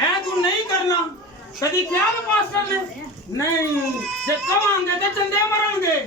ऐ तू नहीं करना। कदी क्या वे पास्टर ने? नहीं। जे कवांगे ते चंदे मरनगे,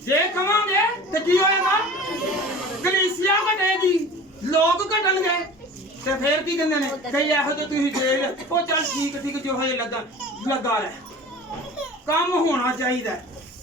जे कवांगे ते की होएगा? कलीसिया घटेगी, लोग घटणगे ते फिर की कहंदे ने कई ऐहो ते तुसीं जेल ओ चल ठीक जो है लगा रहे। काम होना चाहिए।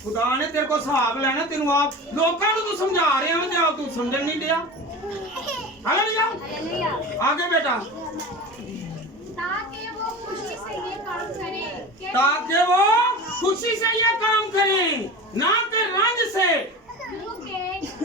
खुदा ने तेरे को हिसाब लेना, तेनू आप लोगों को तू समझा रहे हैं ते आप तू समझन नहीं दिया। हालेलुया। आगे बेटा ताकि वो खुशी से ये काम करें, ताकि वो खुशी से ये काम करें, ना कि रंज से।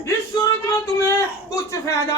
इस सूरत में तुम्हें कुछ फायदा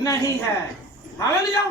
नहीं है। हालेलुया।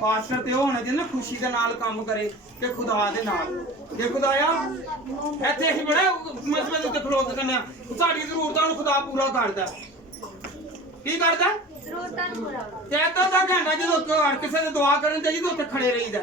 पास्टर ते होने दे ना खुशी दे नाल काम करे ते खुदा दे नाल। ते खुदाया ਇੱਥੇ ਅਸੀਂ ਬੜਾ ਮਸਲੇ ਦੇ ਉੱਤੇ ਖਲੋਤ ਕਰਨੇ ਆ। ਸਾਡੀ ਜ਼ਰੂਰਤਾਂ ਨੂੰ ਖੁਦਾ ਪੂਰਾ ਕਰਦਾ। ਕੀ ਕਰਦਾ? ਜ਼ਰੂਰਤਾਂ ਨੂੰ ਪੂਰਾ। ਤੇ ਅੱਧਾ ਘੰਟਾ ਜਦੋਂ ਕਿਸੇ ਦੀ ਦੁਆ ਕਰਨ ਜਾਈਏ ਤਾਂ ਉੱਥੇ ਖੜੇ ਰਹੀਦਾ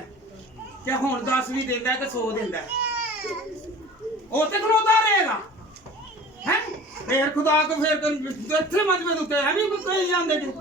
ਕਿ ਹੁਣ 10 ਵੀ ਦਿੰਦਾ ਕਿ 100 ਦਿੰਦਾ। ਉੱਥੇ ਖਲੋਤਾ ਰਹੇਗਾ ਹੈ ਫੇਰ ਖੁਦਾ ਕੋ ਫੇਰ ਇੱਥੇ ਮਜਬੇ ਦੇ ਉੱਤੇ ਐਵੇਂ ਕੋਈ ਜਾਂਦੇ ਜੀ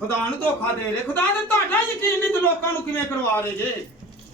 ਖੁਦਾ ਨੂੰ ਧੋਖਾ ਦੇ ਰਹੇ ਖੁਦਾ ਤੇ ਤੁਹਾਡਾ ਯਕੀਨ ਨਹੀਂ ਤੇ ਲੋਕਾਂ ਨੂੰ ਕਿਵੇਂ ਕਰਵਾ ਰਹੇ ਜੇ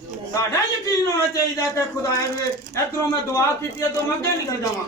ਤੁਹਾਡਾ ਯਕੀਨ ਹੋਣਾ ਚਾਹੀਦਾ ਕਿ ਖੁਦਾ ਨੇ ਇਧਰੋਂ ਮੈਂ ਦੁਆ ਕੀਤੀ ਹੈ ਤਾਂ ਮੈਂ ਅੱਗੇ ਨਿਕਲ ਜਾਵਾਂ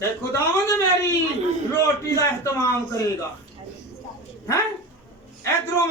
ਤੇ ਖੁਦਾਵੰਦ ਮੇਰੀ ਰੋਟੀ ਦਾ ਇhtਮਾਮ ਕਰੇਗਾ ਹੈ ਇਧਰੋਂ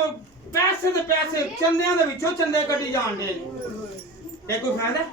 ਪੈਸੇ ਦੇ ਪੈਸੇ ਚੰਦਿਆਂ ਦੇ ਵਿੱਚੋਂ ਚੰਦੇ ਕੱਢੀ ਜਾਂਦੇ ਨੇ ਇਹ ਕੋਈ ਫਾਇਦਾ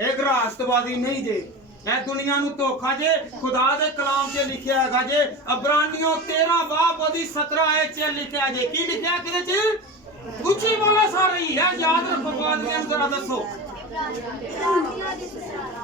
ਇਹ ਰਾਸਤਵਾਦੀ ਨਹੀਂ ਜੇ ਇਹ ਦੁਨੀਆ ਨੂੰ ਧੋਖਾ ਜੇ ਖੁਦਾ ਦੇ ਕਲਾਮ 'ਚ ਲਿਖਿਆ ਹੈਗਾ ਜੇ ਅਬਰਾਨੀਓ 13 ਬਾਬ ਉਹਦੀ 17 ਆਇਤ 'ਚ ਲਿਖਿਆ ਜੇ ਕੀ ਲਿਖਿਆ ਕਿਹਦੇ 'ਚ ਉੱਚੀ ਬੋਲੋ ਸਾਰੀ ਹੈ ਯਾਦ ਰੱਖੋ ਬਾਦਲੀਆਂ ਨੂੰ ਜ਼ਰਾ ਦੱਸੋ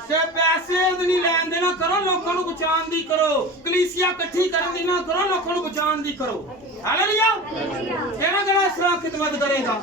ਤੇ ਪੈਸੇ ਨਹੀਂ ਲੈਣ ਦੇਣਾ ਕਰੋ ਲੋਕਾਂ ਨੂੰ ਬਚਾਉਣ ਦੀ ਕਰੋ ਕਲੀਸਿਆ ਇਕੱਠੀ ਕਰਨ ਦੀ ਨਾ ਕਰੋ ਲੋਕਾਂ ਨੂੰ ਬਚਾਉਣ ਦੀ ਕਰੋ ਹਾਲੇਲੂਇਆ ਕਿਹੜਾ ਇਸ ਤਰ੍ਹਾਂ ਖਿਦਮਤ ਕਰੇਗਾ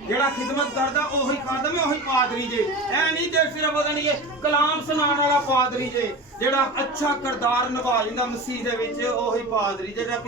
ਜਿਹੜਾ ਖਿਦਮਤ ਕਰਦਾ ਉਹੀ ਖਾਦਮ ਹੈ ਉਹੀ ਪਾਦਰੀ ਜੇ ਐ ਨਹੀਂ ਤੇ ਸਿਰਫ ਉਹਦਾ ਨਹੀਂ ਕਲਾਮ ਸੁਣਾਉਣ ਵਾਲਾ ਪਾਦਰੀ ਜੇ ਜਿਹੜਾ ਅੱਛਾ ਕਿਰਦਾਰ ਨਿਭਾ ਜਾਂਦਾ ਮਸੀਹ ਦੇ ਵਿੱਚ ਉਹੀ ਪਾਦਰੀ ਜਿਹੜਾ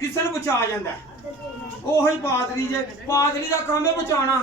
ਕਿਸੇ ਨੂੰ ਬਚਾ ਜਾਂਦਾ ਉਹੀ ਪਾਦਰੀ ਜੇ ਪਾਦਰੀ ਦਾ ਕੰਮ ਹੈ ਬਚਾਉਣਾ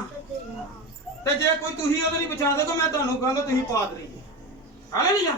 ਤੇ ਜੇ ਕੋਈ ਤੁਸੀਂ ਉਹਦੇ ਨਹੀਂ ਬਚਾ ਦੋਗੇ ਮੈਂ ਤੁਹਾਨੂੰ ਕਹਾਂਗਾ ਤੁਸੀਂ ਪਾਦਰੀ ਹਾਲੇਲੂਇਆ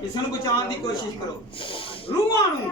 ਕਿਸੇ ਨੂੰ ਬਚਾਉਣ ਦੀ ਕੋਸ਼ਿਸ਼ ਕਰੋ ਰੂਹਾਂ ਨੂੰ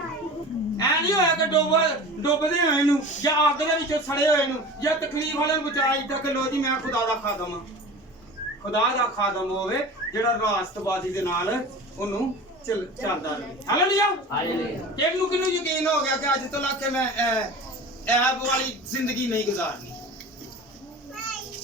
ਐ ਨਹੀਂ ਹੋਇਆ ਕਿ ਡੁੱਬਦੇ ਹੋਏ ਨੂੰ ਜਾਂ ਅੱਗ ਦੇ ਵਿੱਚੋਂ ਸੜੇ ਹੋਏ ਨੂੰ ਜਾਂ ਤਕਲੀਫ ਵਾਲੇ ਨੂੰ ਬਚਾਇਆ ਇੱਦਾਂ ਕਿ ਲੋ ਜੀ ਮੈਂ ਖੁਦਾ ਦਾ ਖਾਦਮ ਹਾਂ ਖੁਦਾ ਦਾ ਖਾਦਮ ਹੋਵੇ ਜਿਹੜਾ ਰਾਸਤਵਾਦੀ ਦੇ ਨਾਲ ਉਹਨੂੰ ਚੱਲਦਾ ਰਹੇ ਹਾਲੇਲੂਇਆ ਕਿਹਨੂੰ ਯਕੀਨ ਹੋ ਗਿਆ ਕਿ ਅੱਜ ਤੋਂ ਲਾ ਕੇ ਮੈਂ ਐਬ ਵਾਲੀ ਜ਼ਿੰਦਗੀ ਨਹੀਂ ਗੁਜ਼ਾਰਨੀ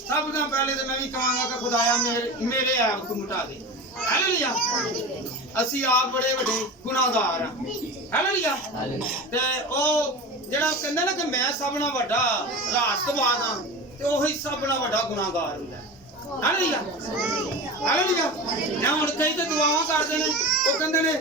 ਸਭ ਤੋਂ ਪਹਿਲੇ ਤਾਂ ਮੈਂ ਵੀ ਕਹਾਂਗਾ ਕਿ ਖੁਦਾਇਆ ਮੇਰੇ ਐਬ ਨੂੰ ਮਿਟਾ ਦੇ ਹਾਲੇਲੂਇਆ ਅਸੀਂ ਆਪ ਬੜੇ ਵੱਡੇ ਗੁਨਾਹਗਾਰ ਹਾਂ ਹਾਲੇਲੂਇਆ ਤੇ ਉਹ ਜਿਹੜਾ ਕਹਿੰਦਾ ਨਾ ਕਿ ਮੈਂ ਸਭ ਨਾਲੋਂ ਵੱਡਾ ਰਾਸਤਵਾਦ ਹਾਂ ਤੇ ਉਹੀ ਸਭ ਨਾਲੋਂ ਵੱਡਾ ਗੁਨਾਹਗਾਰ ਹੁੰਦਾ ਹਾਲੇਲੂਇਆ ਹਾਲੇਲੂਇਆ ਨਾ ਹੁਣ ਕਈ ਤਾਂ ਦੁਆਵਾਂ ਕਰਦੇ ਨੇ ਉਹ ਕਹਿੰਦੇ ਨੇ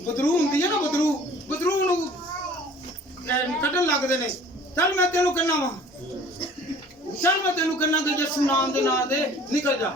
ਬਦਰੂ ਹੁੰਦੀ ਹੈ ਨਾ ਬਦਰੂ ਨੂੰ ਕੱਢਣ ਲੱਗਦੇ ਨੇ ਚੱਲ ਮੈਂ ਤੈਨੂੰ ਕਹਿੰਦਾ ਵਾ ਚੱਲ ਮੈਂ ਤੈਨੂੰ ਕਹਿੰਦਾ ਕਿ ਯਿਸੂ ਨਾਮ ਦੇ ਨਾਂ ਦੇ ਨਿਕਲ ਜਾ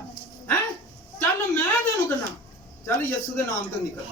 ਹੈ ਚੱਲ ਮੈਂ ਤੈਨੂੰ ਕਹਿੰਦਾ ਚੱਲ ਯਿਸੂ ਦੇ ਨਾਮ ਤੋਂ ਨਿਕਲ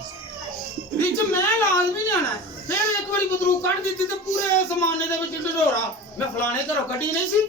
ਵਿੱਚ ਮੈਂ ਲਾਜ਼ਮੀ ਜਾਣਾ ਫਿਰ ਇੱਕ ਵਾਰੀ ਬਦਰੂ ਕੱਢ ਦਿੱਤੀ ਤੇ ਪੂਰੇ ਜ਼ਮਾਨੇ ਦੇ ਵਿੱਚ ਢੋਰਾ ਮੈਂ ਫਲਾਣੇ ਘਰੋਂ ਕੱਢੀ ਨਹੀਂ ਸੀ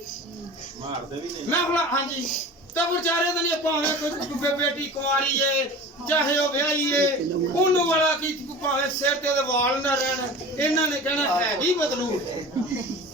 ਮਾਰਦੇ ਵੀ ਨਹੀਂ ਮੈਂ ਹਾਂਜੀ ਤਾਂ ਵਿਚਾਰੇ ਦਾ ਨਹੀਂ ਭਾਵੇਂ ਕੋਈ ਬੇਟੀ ਕੁਆਰੀ ਏ ਚਾਹੇ ਉਹ ਵਿਆਹੀ ਏ ਉਹਨੂੰ ਵਾਲਾ ਕੀ ਭਾਵੇਂ ਸਿਰ ਤੇ ਉਹਦੇ ਵਾਲ ਨਾ ਰਹਿਣ ਇਹਨਾਂ ਨੇ ਕਹਿਣਾ ਹੈ ਵੀ ਬਦਲੂ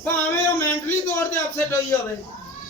ਭਾਵੇਂ ਉਹ ਮੈਂਟਲੀ ਤੌਰ ਤੇ ਅਪਸੈਟ ਹੋਈ ਹੋਵੇ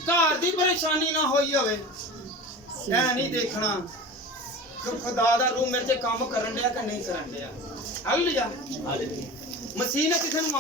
ਘਰ ਦੀ ਪਰੇਸ਼ਾਨੀ ਨਾ ਹੋਈ ਹੋਵੇ ਐ ਨਹੀਂ ਦੇਖਣਾ ਕਿ ਖੁਦਾ ਦਾ ਰੂਹ ਮੇਰੇ ਤੇ ਕੰਮ ਕਰਨ ਡਿਆ ਕਿ ਨਹੀਂ ਕਰਨ ਡਿਆ ਹਾਲੇਲੂਇਆ ਮਸੀਹ ਨੇ ਕਿਸੇ ਨੂੰ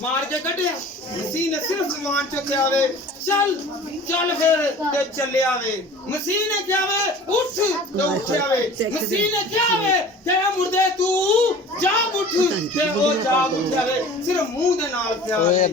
ਮਾਰ ਕੇ ਕੱਢਿਆ ਮਸੀਹ ਨੇ ਸਿਰਫ ਜ਼ਬਾਨ ਚੋਂ ਕਿਹਾ ਵੇ ਚੱਲ ਫਿਰ ਤੇ ਚੱਲਿਆ ਵੇ ਮਸੀਹ ਨੇ ਕਿਹਾ ਵੇ ਉੱਠ ਤੇ ਉੱਠਿਆ ਵੇ ਮਸੀਹ ਨੇ ਕਿਹਾ ਵੇ ਤੇ ਮੁਰਦੇ ਤੂੰ ਜਾਗ ਉੱਠ ਤੇ ਉਹ ਜਾਗ ਉੱਠਿਆ ਵੇ ਸਿਰਫ ਮੂੰਹ ਦੇ ਨਾਲ ਕਿਹਾ ਵੇ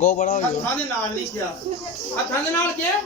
ਹੱਥਾਂ ਦੇ ਨਾਲ ਨਹੀਂ ਕਿਹਾ ਹੱਥਾਂ ਦੇ ਨਾਲ ਕਿਹਾ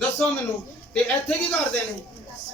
ਦੱਸੋ ਮੈਨੂੰ ਤੇ ਇੱਥੇ ਕੀ ਕਰਦੇ ਨੇ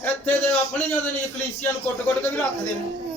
ਇੱਥੇ ਦੇ ਆਪਣੇ ਜਦੋਂ ਨੇ ਕਲੀਸਿਆ ਨੂੰ ਕੁੱਟ-ਕੁੱਟ ਕੇ ਵੀ ਰੱਖਦੇ ਨੇ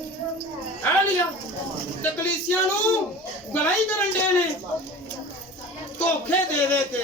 ਹਾਲੇਲੂਇਆ ਤੇ ਕਲੀਸਿਆ ਨੂੰ ਗਲਾਈ ਕਰਨ ਦੇ ਨੇ ਧੋਖੇ ਦੇ ਕੇ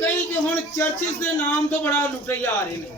ਕਈ ਕਿ ਹੁਣ ਚਰਚਿਸ ਦੇ ਨਾਮ ਤੋਂ ਬੜਾ ਲੁੱਟੇ ਜਾ ਰਹੇ ਨੇ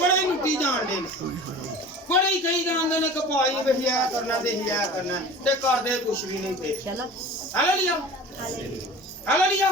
ਬੜੇ ਲੁੱਟੀ ਜਾਣਦੇ ਨੇ ਬੜੇ ਹੀ ਕਈ ਜਾਣਦੇ ਨੇ ਕਿ ਭਾਈ ਵਹਿਆ ਕਰਨਾ ਤੇ ਹਿਆ ਕਰਨਾ ਤੇ ਕਰਦੇ ਕੁਛ ਵੀ ਨਹੀਂ ਤੇ ਹਾਲੇਲੂਇਆ ਹਾਲੇਲੂਇਆ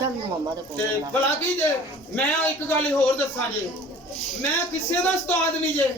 ਚੱਲ ਮਮਾ ਦੇ ਭਲਾ ਕੀ ਜੇ ਮੈਂ ਇੱਕ ਗੱਲ ਹੋਰ ਦੱਸਾਂ ਜੇ ਮੈਂ ਕਿਸੇ ਦਾ ਉਸਤਾਦ ਨਹੀਂ ਜੇ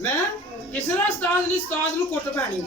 ਮੈਂ ਕਿਸੇ ਦਾ ਉਸਤਾਦ ਨਹੀਂ ਉਸਤਾਦ ਨੂੰ ਕੁੱਟ ਪੈਣੀ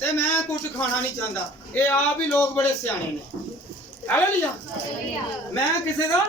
ਤੇ ਮੈਂ ਕੁੱਟ ਖਾਣਾ ਨਹੀਂ ਚਾਹੁੰਦਾ ਇਹ ਆਪ ਹੀ ਲੋਕ ਬੜੇ ਸਿਆਣੇ ਨੇ ਹਾਲੇਲੂਇਆ ਮੈਂ ਕਿਸੇ ਦਾ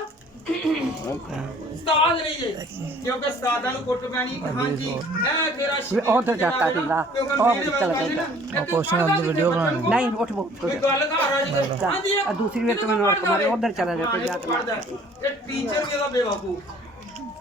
ਉਸਤਾਦ ਨਹੀਂ ਜੇ ਕਿਉਂਕਿ ਉਸਤਾਦਾਂ ਨੂੰ ਕੁੱਟ ਪੈਣੀ ਹਾਂਜੀ ਇਹ ਤੇਰਾ ਉਧਰ ਜਾਤਾ ਕਿੰਦਾ ਉਹ ਚਲ ਗਿਆ ਕੋਸ਼ਿਸ਼ ਦੀ ਵੀਡੀਓ ਬਣਾਉਣੀ ਨਹੀਂ ਉੱਠ ਬੋ ਕੋਈ ਗੱਲ ਘਰ ਆ ਜੀ ਹਾਂਜੀ ਆ ਦੂਸਰੀ ਵੇਟ ਮੈਨੂੰ ਵਰਕ ਮਾਰੇ ਉਧਰ ਚਲਾ ਜਾ ਤੇ ਜਾ ਕੇ ਇਹ ਟੀਚਰ ਵੀ ਇਹਦਾ ਬੇਵਕੂਫ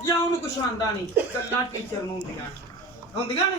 ਜਾਂ ਉਹਨੂੰ ਕੁਛ ਆਂਦਾ ਨਹੀਂ ਕੱਲਾ ਟੀਚਰ ਨੂੰ ਹੁੰਦੀਆਂ ਨੇ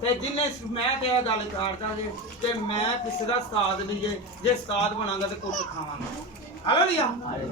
ਤੇ ਜਿੰਨੇ ਮੈਂ ਤੇ ਇਹ ਗੱਲ ਕਰਦਾ ਜੇ ਕਿ ਮੈਂ ਕਿਸੇ ਦਾ ਉਸਤਾਦ ਨਹੀਂ ਜੇ ਉਸਤਾਦ ਬਣਾਂਗਾ ਤੇ ਕੁੱਟ ਖਾਵਾਂਗਾ ਹਾਲੇਲੂਇਆ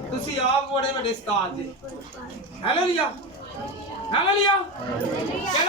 ਤੁਸੀਂ ਆਪ ਬੜੇ ਵੱਡੇ ਉਸਤਾਦ ਜੀ ਹਾਲੇਲੂਇਆ ਹਾਲੇਲੂਇਆ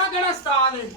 ਕਿਹੜਾ ਉਸਤਾਦ ਹੈ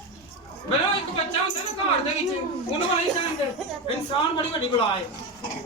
ਮੇਰਾ ਇੱਕ ਬੱਚਾ ਹੁੰਦਾ ਨਾ ਘਰ ਦੇ ਵਿੱਚ ਉਹਨੂੰ ਵਾਲੀ ਕਹਿੰਦੇ ਇਨਸਾਨ ਬੜੀ ਵੱਡੀ ਬਲਾ ਹੈ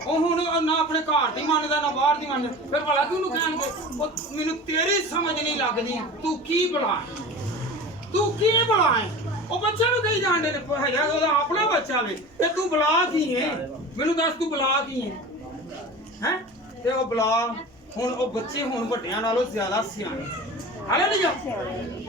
ਉਹ ਹੁਣ ਨਾ ਆਪਣੇ ਘਰ ਦੀ ਮੰਨਦਾ ਨਾ ਬਾਹਰ ਦੀ ਮੰਨਦਾ ਫਿਰ ਭਲਾ ਕਿ ਉਹਨੂੰ ਕਹਿਣਗੇ ਉਹ ਮੈਨੂੰ ਤੇਰੀ ਸਮਝ ਨਹੀਂ ਲੱਗਦੀ ਤੂੰ ਕੀ ਬਲਾ ਹੈ ਉਹ ਬੱਚੇ ਨੂੰ ਕਹੀ ਜਾਂਦੇ ਨੇ ਹੈਗਾ ਉਹਦਾ ਆਪਣਾ ਬੱਚਾ ਵੇ ਤੇ ਤੂੰ ਬਲਾ ਕੀ ਹੈ ਮੈਨੂੰ ਦੱਸ ਤੂੰ ਬਲਾ ਕੀ ਹੈ ਤੇ ਉਹ ਬਲਾ ਹੁਣ ਉਹ ਬੱਚੇ ਹੁਣ ਵੱਡਿਆਂ ਨਾਲੋਂ ਜ਼ਿਆਦਾ ਸਿਆਣੇ। ਹਾਲੇਲੂਇਆ।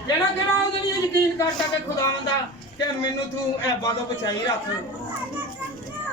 ਕਿਹੜਾ ਉਹਦੇ ਲਈ ਯਕੀਨ ਕਰਦਾ ਕਿ ਖੁਦਾਵੰਦ ਦਾ ਕਿ ਮੈਨੂੰ ਤੂੰ ਐਬਾਂ ਤੋਂ ਬਚਾਈ ਰੱਖ।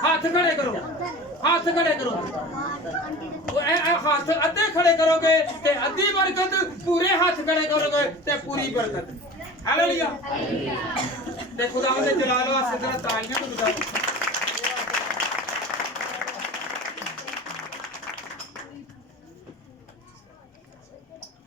ਹੱਥ ਖੜੇ ਕਰੋ, ਹੱਥ ਖੜੇ ਕਰੋ। ਹੱਥ ਅੱਧੇ ਖੜੇ ਕਰੋਗੇ ਤੇ ਅੱਧੀ ਬਰਕਤ, ਪੂਰੇ ਹੱਥ ਖੜੇ ਕਰੋਗੇ ਤੇ ਪੂਰੀ ਬਰਕਤ। ਹਾਲੇਲੂਇਆ। ਤੇ ਖੁਦਾਵੰਦ ਦੇ ਜਲਾਲ ਵਾਸਤੇ ਤੇਰਾ ਤਾਲੀਆਂ ਨੂੰ ਬੁਲਾਓ।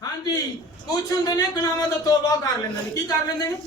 ਹਾਂਜੀ, ਕੁਛ ਹੁੰਦੇ ਨੇ ਗੁਨਾਹਾਂ ਦਾ ਤੋਬਾ ਕਰ ਲੈਂਦੇ ਨੇ। ਕੀ ਕਰ ਲੈਂਦੇ ਨੇ?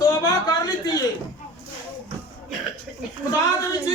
ਤੋਬਾ ਕਰ ਲਿੱਤੀ ਏ, ਖੁਦਾ ਦੇ ਵਿੱਚ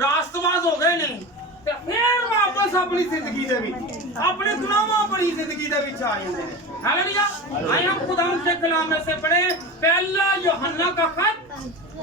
ਰਾਸਤਬਾਜ਼ ਹੋ ਗਏ ਨੇ ਤੇ ਫਿਰ ਵਾਪਸ ਆਪਣੀ ਜ਼ਿੰਦਗੀ ਦੇ ਵਿੱਚ, ਆਪਣੇ ਗੁਨਾਹਾਂ ਭਰੀ ਜ਼ਿੰਦਗੀ ਦੇ ਵਿੱਚ ਆ ਜਾਂਦੇ ਨੇ। हालेलुया। आइए हम खुदा के कलाम में से पढ़े पहला यूहन्ना का खत,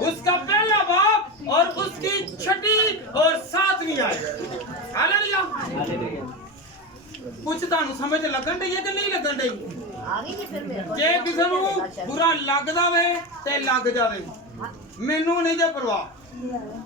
उसका पहला बाब और उसकी 6वीं और 7वीं आयत। हालेलुया। कुछ ਤੁਹਾਨੂੰ ਸਮਝ ਲੱਗਣ ਢਈ ਹੈ ਕਿ ਨਹੀਂ ਲੱਗਣ ਢਈ? ਜੇ ਕਿਸੇ ਨੂੰ ਬੁਰਾ ਲੱਗਦਾ ਵੇ ਤੇ ਲੱਗ ਜਾਵੇ, ਮੈਨੂੰ ਨਹੀਂ ਜੇ ਪਰਵਾਹ,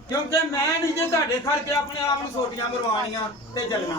ਕਿਉਂਕਿ ਮੈਂ ਨਹੀਂ ਜੇ ਤੁਹਾਡੇ ਕਰਕੇ ਆਪਣੇ ਆਪ ਨੂੰ ਸੋਟੀਆਂ ਮਰਵਾਉਣੀਆਂ ਤੇ ਜਲਣਾ।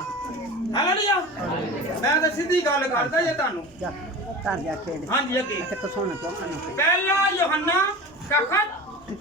ਹਾਲੇਲੂਇਆ। ਮੈਂ ਤਾਂ ਸਿੱਧੀ ਗੱਲ ਕਰਦਾ ਜੇ ਤੁਹਾਨੂੰ। ਹਾਂਜੀ ਅੱਗੇ पहला यूहन्ना का खत,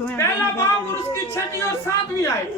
पहला बाब और उसकी 6वीं और 7वीं आयत।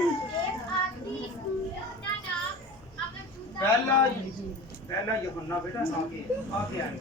पहला यूहन्ना बेटा आगे आए।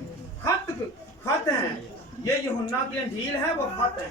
खत है, ये यूहन्ना की इंजील है, वो खत है।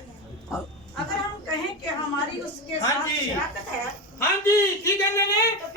अगर हम कहें कि हमारी उसके साथ शराकत है, हाँ जी, ठीक है।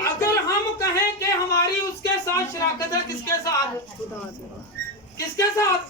अगर हम कहें कि हमारी उसके साथ शराकत है, किसके साथ? किसके साथ?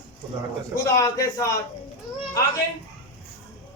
खुदा के साथ। आगे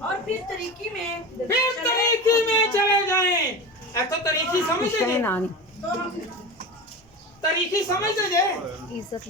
और फिर तरीकी में चले जाएं। तो तरीकी समझते जे? तो हम तरीकी समझते जे?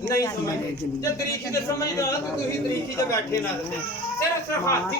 नहीं समझते। जब तरीकी दे समझदे हो तो तुसी तरीकी ते बैठे ना रहंदे। सिर्फ हाथ ही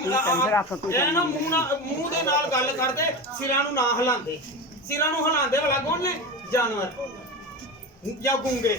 ना मूंह दे नाल गल करदे, सिरां नूं ना हिलांदे। सिरां नूं हिलांदे वाला कौन ने? जानवर या गूंगे,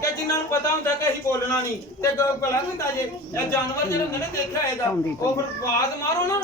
कि जिन्हां नूं पता हुंदा कि असीं बोलना नहीं ते भला हुंदा जे। ਇਹ जानवर ਜਿਹੜੇ ਹੁੰਦੇ ਨੇ ਦੇਖਿਆ ਹੈਗਾ, ਉਹ ਫਿਰ ਆਵਾਜ਼ ਮਾਰੋ ਨਾ,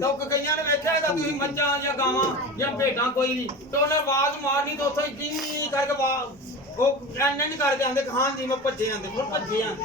ਲੋਕ ਕਈਆਂ ਨੇ ਵੇਖਿਆ ਹੈਗਾ, ਤੁਸੀਂ ਮੱਝਾਂ ਜਾਂ ਗਾਵਾਂ ਜਾਂ ਭੇਡਾਂ ਕੋਈ ਵੀ, ਤੇ ਉਹਨੇ ਆਵਾਜ਼ ਮਾਰਨੀ ਤਾਂ ਉੱਥੇ ਕੀ ਕਰਕੇ ਉਹ ਐਨੇ ਨਹੀਂ ਕਰਦੇ ਆਂਦੇ ਕਿ ਹਾਂ ਜੀ ਮੈਂ ਭੱਜੇ ਆਂਦੇ, ਫਿਰ ਭੱਜੇ ਆਂਦੇ।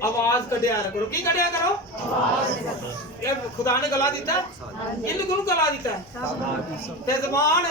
आवाज कढ़िया करो। की कढ़िया करो? ये खुदा ने गला दिता है, इन गुण गला दिता है। ते ज़बान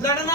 लड़न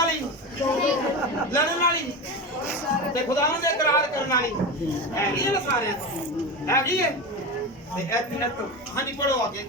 वाली ते खुदा ने इकरार करने वाली हैगी है ना, सारे हैगी है। हाँ जी पढ़ो आगे।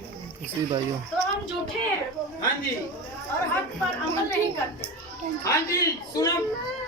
तो हम झूठे हैं, हाँ जी, और हक पर अमल नहीं करते। हाँ जी, सुनो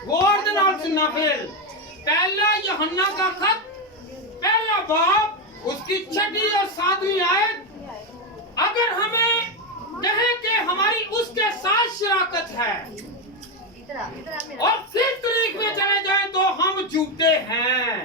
गौर दे नाल सुनना। फिर पहला यूहन्ना का खत, पहला बाब, उसकी 6वीं और 7वीं आयत। अगर हमें कहे कि हमारी उसके साथ शराकत है और फिर तरीक में चले जाए तो हम झूठे हैं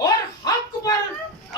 और हक पर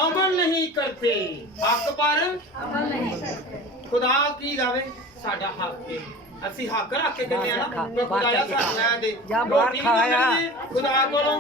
अमल नहीं करते। हक पर अमल नहीं करते। खुदा की गावे साडा हक है, ਅਸੀਂ ਹੱਕ ਰੱਖ ਕੇ ਕਹਿੰਦੇ ਆ ਨਾ, ਖੁਦਾਇਆ ਸਾਨੂੰ ਲੈ ਦੇ। ਰੋਟੀ ਵੀ ਮੰਗਣੀ ਹੈ ਖੁਦਾ ਕੋਲੋਂ,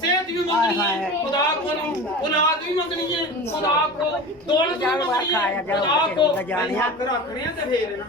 ਸਿਹਤ ਵੀ ਮੰਗਣੀ ਹੈ ਖੁਦਾ ਕੋਲੋਂ, ਔਲਾਦ ਵੀ ਮੰਗਣੀ ਹੈ ਖੁਦਾ ਕੋਲੋਂ, दौलत भी मंगनी है खुदा को। हक रखने हैं तो फिर ना,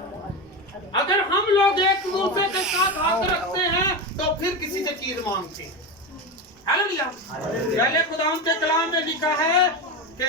अगर हम लोग एक दूसरे के साथ हक रखते हैं तो फिर किसी से चीज मांगते हैं। हालेलुया। पहले खुदा के कलाम में लिखा है कि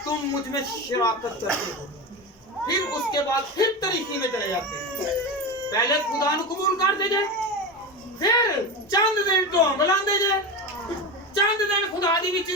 तुम मुझ में शराकत करते हो, फिर उसके बाद फिर तरीकी में चले जाते हैं। पहले खुदा नूं कबूल कर दे जे, फिर चंद दिन ढोंग लांदे जे, चंद दिन खुदा दी विच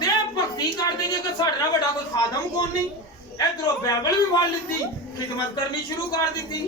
देह भगती कर देंगे कि साडे नाल वड्डा कोई खादम कौन नहीं। इधरों बाइबल भी पढ़ लीती, खिदमत करनी शुरू कर दी।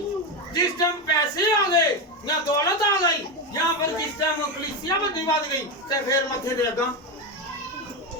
जिस टाइम पैसे आ गए या दौलत आ गई या फिर जिस टाइम कलीसिया बदी वध गई ते फिर मथे दे अगा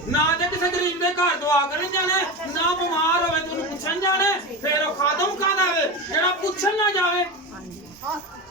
ना ते किसी गरीब दे घर दुआ करन जाने, ना बीमार होवे तैनूं पुछन जाने। फिर वो खादम कादा वे जेड़ा पुछन ना जावे,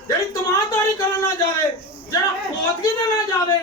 जेड़ी तमादारी करन ना जावे, जेड़ा फौतगी दे ना जावे,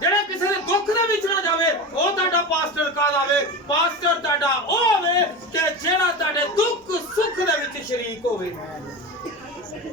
जेड़ा किसी दे दुख दे विच ना जावे। ओ तुहाडा पास्टर कादा वे? पास्टर तुहाडा ओ होवे कि जेड़ा तुहाडे दुख सुख दे विच शरीक होवे।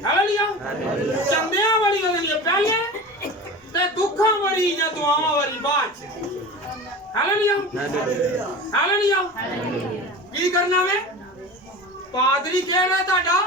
हालेलुया। चंदियां वाली गल नहीं पहले ते दुखां वाली या दुआवां वाली बाद च। हालेलुया। हालेलुया। की करना वे? पादरी कह रहा तुहाडा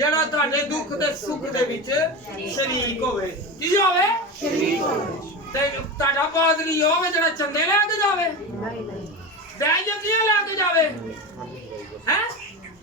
ਜਿਹੜਾ ਤੁਹਾਡੇ ਦੁੱਖ ਤੇ ਸੁੱਖ ਦੇ ਵਿੱਚ ਸ਼ਰੀਕ ਹੋਵੇ। ਕੀ ਹੋਵੇ? ਸ਼ਰੀਕ ਹੋਵੇ। ਤੇ ਤੁਹਾਡਾ ਪਾਦਰੀ ਹੋਵੇ ਜਿਹੜਾ ਚੰਦੇ ਲੈ ਕੇ ਜਾਵੇ, ਦਹਿ ਜੱਗੀਆਂ ਲੈ ਕੇ ਜਾਵੇ ਹੈ।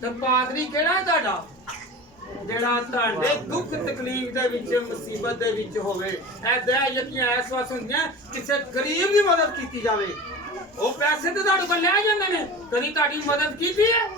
ਤੇ ਪਾਦਰੀ ਕਿਹੜਾ ਹੈ ਤੁਹਾਡਾ? ਜਿਹੜਾ ਤੁਹਾਡੇ ਦੁੱਖ ਤਕਲੀਫ ਦੇ ਵਿੱਚ ਮੁਸੀਬਤ ਦੇ ਵਿੱਚ ਹੋਵੇ। ਇਹ ਦਹਿ ਜੱਗੀਆਂ ਇਸ ਵਾਸਤੇ ਹੁੰਦੀਆਂ ਕਿਸੇ ਗਰੀਬ ਦੀ ਮਦਦ ਕੀਤੀ ਜਾਵੇ। ਉਹ ਪੈਸੇ ਤੇ ਤੁਹਾਡੇ ਕੋਲ ਲੈ ਜਾਂਦੇ ਨੇ, ਕਦੀ ਤੁਹਾਡੀ ਮਦਦ ਕੀਤੀ ਹੈ?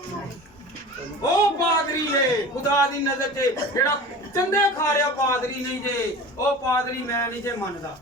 ਉਹ ਪਾਦਰੀ ਹੈ ਖੁਦਾ ਦੀ ਨਜ਼ਰ 'ਚ ਜਿਹੜਾ ਚੰਦੇ ਖਾ ਰਿਹਾ ਪਾਦਰੀ ਨਹੀਂ ਜੇ। ਉਹ ਪਾਦਰੀ ਮੈਂ ਨਹੀਂ ਜੇ ਮੰਨਦਾ।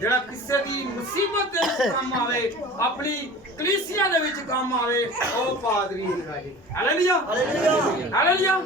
ਜਿਹੜਾ ਕਿਸੇ ਦੀ ਮੁਸੀਬਤ ਦੇ ਵਿੱਚ ਕੰਮ ਆਵੇ, ਆਪਣੀ ਕਲੀਸਿਆ ਦੇ ਵਿੱਚ ਕੰਮ ਆਵੇ, ਉਹ ਪਾਦਰੀ ਹੈਗਾ ਜੀ। Hallelujah hallelujah hallelujah.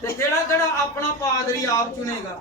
ਤੇ ਜਿਹੜਾ ਆਪਣਾ ਪਾਦਰੀ ਆਪ ਚੁਣੇਗਾ,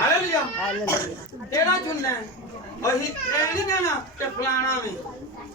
ਹਾਲੇਲੂਇਆ, ਕਿਹੜਾ ਚੁਣਨਾ ਹੈ? ਅਸੀਂ ਇਹ ਨਹੀਂ ਕਹਿਣਾ ਕਿ ਫਲਾਣਾ ਵੀ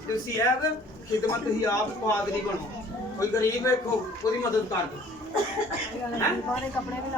ਤੁਸੀਂ ਇਹ ਖਿਦਮਤ ਹੀ ਆਪ ਪਾਦਰੀ ਬਣੋ। ਕੋਈ ਗਰੀਬ ਵੇਖੋ ਉਹਦੀ ਮਦਦ ਕਰ ਦਿਓ।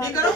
ਕੀ ਕਰੋ?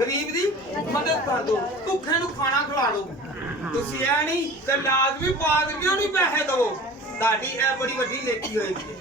ਗਰੀਬ ਦੀ ਮਦਦ ਕਰ ਦਿਓ, ਭੁੱਖੇ ਨੂੰ ਖਾਣਾ ਖਿਲਾ ਦਿਓ। ਤੁਸੀਂ ਇਹ ਨਹੀਂ ਕਿ ਲਾਜ਼ਮੀ ਪਾਦਰੀਆਂ ਨੂੰ ਪੈਸੇ ਦਿਓ। ਤੁਹਾਡੀ ਇਹ ਬੜੀ ਵੱਡੀ ਨੇਕੀ ਹੋਏਗੀ।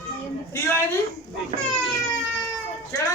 ਕੀ ਹੋਏਗੀ? ਕਿਹੜਾ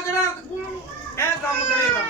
ਇਹ ਕੰਮ ਕਰੇਗਾ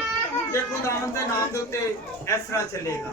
ਜੇ ਖੁਦਾਵੰਦ ਦੇ ਨਾਮ ਦੇ ਉੱਤੇ ਇਸ ਤਰ੍ਹਾਂ ਚੱਲੇਗਾ।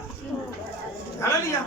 ਹਾਲੇਲੂਇਆ।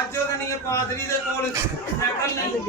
ਅੱਜ ਉਹਦੇ ਨਹੀਂ ਪਾਦਰੀ ਦੇ ਕੋਲ ਸਾਈਕਲ ਨਹੀਂ,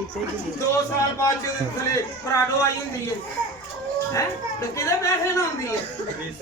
2 ਸਾਲ ਬਾਅਦ ਉਹਦੇ ਥੱਲੇ ਪਰਾਡੋ ਆਈ ਹੁੰਦੀ ਹੈ ਤੇ ਕਿਹਦੇ ਪੈਸੇ ਨਾਲ ਹੁੰਦੀ ਹੈ?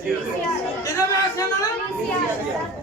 ਕਿਹਦੇ ਪੈਸੇ ਨਾਲ?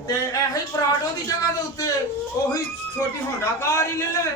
ਤੇ ਇਹੀ ਪਰਾਡੋ ਦੀ ਜਗ੍ਹਾ ਦੇ ਉੱਤੇ ਉਹੀ ਛੋਟੀ ਹੋਂਡਾ ਕਾਰ ਹੀ ਲੈ ਲਵੇ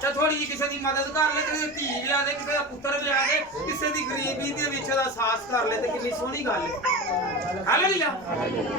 ਤੇ ਥੋੜੀ ਜਿਹੀ ਕਿਸੇ ਦੀ ਮਦਦ ਕਰ ਲੈ, ਕਿਸੇ ਦੀ ਧੀ ਵਿਆਹ ਦੇ, ਕਿਸੇ ਦਾ ਪੁੱਤਰ ਵਿਆਹ ਦੇ, ਕਿਸੇ ਦੀ ਗਰੀਬੀ ਦੇ ਵਿੱਚ ਦਾ ਸਾਥ ਕਰ ਲੈ ਤੇ ਕਿੰਨੀ ਸੋਹਣੀ ਗੱਲ ਹੈ। ਹਾਲੇਲੂਇਆ।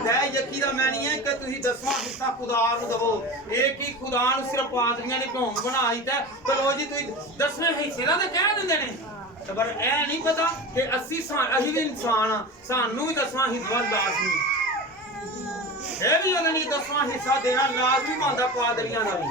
ਦਹਿ ਜੱਕੀ ਦਾ ਮੈਂ ਨਹੀਂ ਹੈ ਕਿ ਤੁਸੀਂ 10ਵਾਂ ਹਿੱਸਾ ਖੁਦਾ ਨੂੰ ਦਵੋ। ਇਹ ਕੀ ਖੁਦਾ ਨੂੰ ਸਿਰਫ ਪਾਦਰੀਆਂ ਨੇ ਢੋਂਗ ਬਣਾ ਦਿੱਤਾ ਤੇ ਲੋ ਜੀ ਤੁਸੀਂ 10ਵੇਂ ਹਿੱਸੇ ਦਾ ਤਾਂ ਕਹਿ ਦਿੰਦੇ ਨੇ, ਪਰ ਇਹ ਨਹੀਂ ਪਤਾ ਕਿ ਅਸੀਂ ਵੀ ਇਨਸਾਨ ਆ, ਸਾਨੂੰ ਵੀ 10ਵਾਂ ਹਿੱਸਾ ਲਾਜ਼ਮੀ। ਇਹ ਵੀ ਉਹਨੇ 10ਵਾਂ ਹਿੱਸਾ ਦੇਣਾ ਲਾਜ਼ਮੀ ਬਣਦਾ ਪਾਦਰੀਆਂ ਦਾ ਵੀ।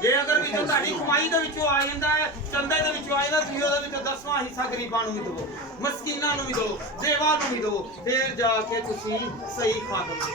ਜੇ ਅਗਰ ਵਿੱਚੋਂ ਤੁਹਾਡੀ ਕਮਾਈ ਦੇ ਵਿੱਚੋਂ ਆ ਜਾਂਦਾ ਹੈ, ਚੰਦੇ ਦੇ ਵਿੱਚੋਂ ਆ ਜਾਂਦਾ, ਤੁਸੀਂ ਉਹਦੇ ਵਿੱਚੋਂ 10ਵਾਂ ਹਿੱਸਾ ਗਰੀਬਾਂ ਨੂੰ ਵੀ ਦਿਓ, ਮਸਕੀਨਾਂ ਨੂੰ ਵੀ ਦਿਓ, ਦੇਵਾਂ ਨੂੰ ਵੀ ਦਿਓ, ਫਿਰ ਜਾ ਕੇ ਤੁਸੀਂ ਸਹੀ ਖਾ ਲਓਗੇ।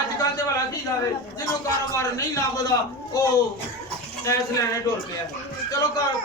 ਅੱਜ ਕੱਲ੍ਹ ਦੇ ਵਾਲਾ ਕੀ ਕਰੇ, ਜਿਹਨੂੰ ਕਾਰੋਬਾਰ ਨਹੀਂ ਲੱਭਦਾ ਉਹ ਟੈਕਸ ਲੈਣੇ ਢੁੱਲ ਪਿਆ। ਚਲੋ ਕਰ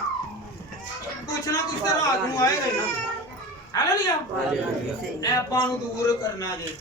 ਕੁਛ ਨਾ ਕੁਛ ਤਾਂ ਰਾਤ ਨੂੰ ਆਏਗਾ ਹੀ ਨਾ। ਹਾਲੇਲੂਇਆ। ਇਹ ਆਪਾਂ ਨੂੰ ਦੂਰ ਕਰਨਾ ਜੇ।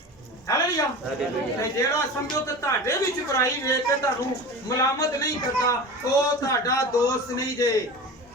ਹਾਲੇਲੂਇਆ। ਤੇ ਜਿਹੜਾ ਸਮਝੋ ਕਿ ਤੁਹਾਡੇ ਵਿੱਚ ਬੁਰਾਈ ਵੇਖ ਕੇ ਤੁਹਾਨੂੰ ਮਲਾਮਤ ਨਹੀਂ ਕਰਦਾ, ਉਹ ਤੁਹਾਡਾ ਦੋਸਤ ਨਹੀਂ ਜੇ।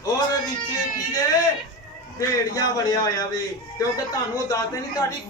ਉਹਦੇ ਵਿੱਚ ਕੀ ਜੇ? ਢੇੜੀਆਂ ਵੜਿਆ ਹੋਇਆ ਵੇ, ਕਿਉਂਕਿ ਤੁਹਾਨੂੰ ਦੱਸਦੇ ਨਹੀਂ ਤੁਹਾਡੀ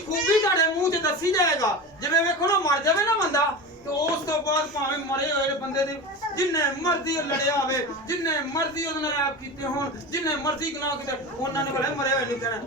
ਖੂਬੀ ਤੁਹਾਡੇ ਮੂੰਹ 'ਚ ਦੱਸੀ ਜਾਏਗਾ। ਜਿਵੇਂ ਵੇਖੋ ਨਾ ਮਰ ਜਾਵੇ ਨਾ ਬੰਦਾ ਤੇ ਉਸ ਤੋਂ ਬਾਅਦ ਭਾਵੇਂ ਮਰੇ ਹੋਏ ਬੰਦੇ ਦੀ ਜਿੰਨੇ ਮਰਜ਼ੀ ਲੜਿਆ ਹੋਵੇ, ਜਿੰਨੇ ਮਰਜ਼ੀ ਉਹਦੇ ਨਾਲ ਆਪ ਕੀਤੇ ਹੋਣ, ਜਿੰਨੇ ਮਰਜ਼ੀ ਗੁਨਾਹ ਕੀਤੇ, ਉਹਨਾਂ ਨੇ ਭਲੇ ਮਰੇ ਹੋਏ ਨਹੀਂ ਕਹਿਣਾ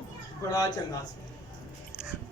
ਬੜਾ ਚੰਗਾ ਸੀ।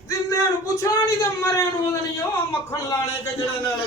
ਜਿੰਨੇ ਨੂੰ ਪੁੱਛਣਾ ਨਹੀਂ ਤੇ ਮਰੇ ਨੂੰ ਉਹਦੇ ਨਹੀਂ ਉਹ ਮੱਖਣ ਲਾਣੇ ਤੇ ਜਿਹੜੇ ਨਾਲ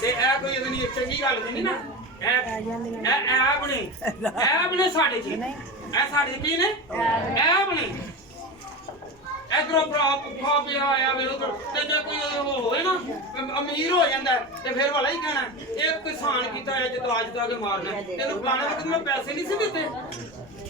ਤੇ ਇਹ ਕੋਈ ਇਹਦੀ ਇੱਕ ਚੰਗੀ ਗੱਲ ਨਹੀਂ ਨਾ। ਇਹ ਬਣੇ ਸਾਡੇ ਚ, ਇਹ ਸਾਡੇ ਕੀ ਨੇ? ਇਹ ਬਣੇ ਇਧਰੋਂ ਭੁੱਖਾ ਪਿਆ ਆਇਆ ਵੇ ਉਧਰ। ਤੇ ਜੇ ਕੋਈ ਹੋਵੇ ਨਾ ਅਮੀਰ ਹੋ ਜਾਂਦਾ ਤੇ ਫਿਰ ਵਾਲਾ ਹੀ ਕਹਿਣਾ ਇਹ ਕਿਸਾਨ ਕੀਤਾ ਹੈ ਜਦੋਂ ਅੱਜ ਤੱਕ ਮਾਰਨਾ। ਤੈਨੂੰ ਫਲਾਣੇ ਵਕਤ ਮੈਂ ਪੈਸੇ ਨਹੀਂ ਸੀ ਦਿੱਤੇ,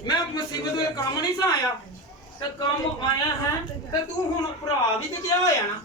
ਮੈਂ ਮੁਸੀਬਤ ਦੇ ਕੰਮ ਨਹੀਂ ਸੀ ਆਇਆ ਤੇ ਕੰਮ ਆਇਆ ਹੈ ਤੇ ਤੂੰ ਹੁਣ ਭਰਾ ਵੀ ਤੇ ਕਿਹਾ ਹੋਇਆ ਨਾ।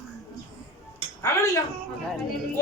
ਹਾਲੇਲੂਇਆ।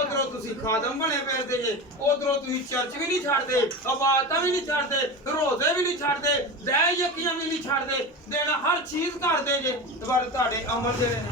ਉਧਰੋਂ ਤੁਸੀਂ ਖਾਦਮ ਬਣੇ ਫਿਰਦੇ ਜੇ, ਉਧਰੋਂ ਤੁਸੀਂ ਚਰਚ ਵੀ ਨਹੀਂ ਛੱਡਦੇ, ਇਬਾਦਤਾਂ ਵੀ ਨਹੀਂ ਛੱਡਦੇ, ਰੋਜ਼ੇ ਵੀ ਨਹੀਂ ਛੱਡਦੇ, ਦਹਿ ਯਕੀਆਂ ਵੀ ਨਹੀਂ ਛੱਡਦੇ, ਦੇਣਾ ਹਰ ਚੀਜ਼ ਕਰਦੇ ਜੇ, ਪਰ ਤੁਹਾਡੇ ਅਮਲ ਜਿਹੜੇ ਨੇ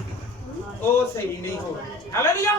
ਉਹ ਸਹੀ ਨਹੀਂ ਹੋ ਰਹੇ। ਹਾਲੇਲੂਇਆ।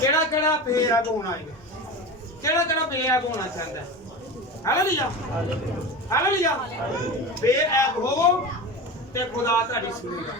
ਕਿਹੜਾ ਬੇਅਬ ਹੋਣਾ ਹੈ? ਕਿਹੜਾ ਬੇਅਬ ਹੋਣਾ ਚਾਹੁੰਦਾ? Hallelujah hallelujah. ਬੇਅਬ ਹੋਵੋ ਤੇ ਖੁਦਾ ਤੁਹਾਡੀ ਸੁਣੇਗਾ।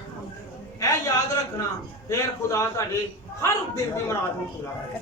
ਇਹ ਯਾਦ ਰੱਖਣਾ, ਫਿਰ ਖੁਦਾ ਤੁਹਾਡੇ ਹਰ ਦਿਲ ਦੀ ਮੁਰਾਦ ਨੂੰ ਪੂਰਾ ਕਰੇਗਾ।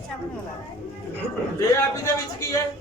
ਬੇਅਬੀ ਦੇ ਵਿੱਚ ਕੀ ਹੈ?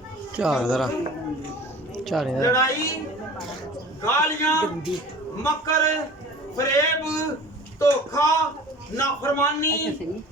ਲੜਾਈ, ਗਾਲੀਆਂ, ਮੱਕਰ, ਫਰੇਬ, ਧੋਖਾ, ਨਾਫਰਮਾਨੀ,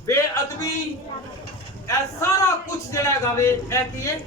ਬੇਅਦਬੀ, ਇਹ ਸਾਰਾ ਕੁਝ ਜਿਹੜਾ ਹੈਗਾ ਵੇ ਇਹ ਕੀ ਹੈ?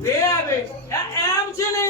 ਬੇਅਬ ਐਬ ਚ ਨੇ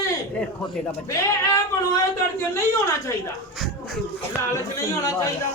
ਬੇਅਬ ਬਣਵਾਏ ਦਰਜ ਨਹੀਂ ਹੋਣਾ ਚਾਹੀਦਾ। ਲਾਲਚ ਨਹੀਂ ਹੋਣਾ ਚਾਹੀਦਾ,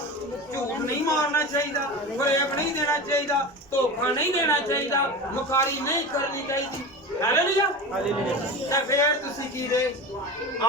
ਝੂਠ ਨਹੀਂ ਮਾਰਨਾ ਚਾਹੀਦਾ, ਫਰੇਬ ਨਹੀਂ ਦੇਣਾ ਚਾਹੀਦਾ, ਧੋਖਾ ਨਹੀਂ ਦੇਣਾ ਚਾਹੀਦਾ, ਮੁਖਾਰੀ ਨਹੀਂ ਕਰਨੀ ਚਾਹੀਦੀ। ਹਾਲੇਲੂਇਆ। ਤੇ ਫਿਰ ਤੁਸੀਂ ਕੀ ਦੇ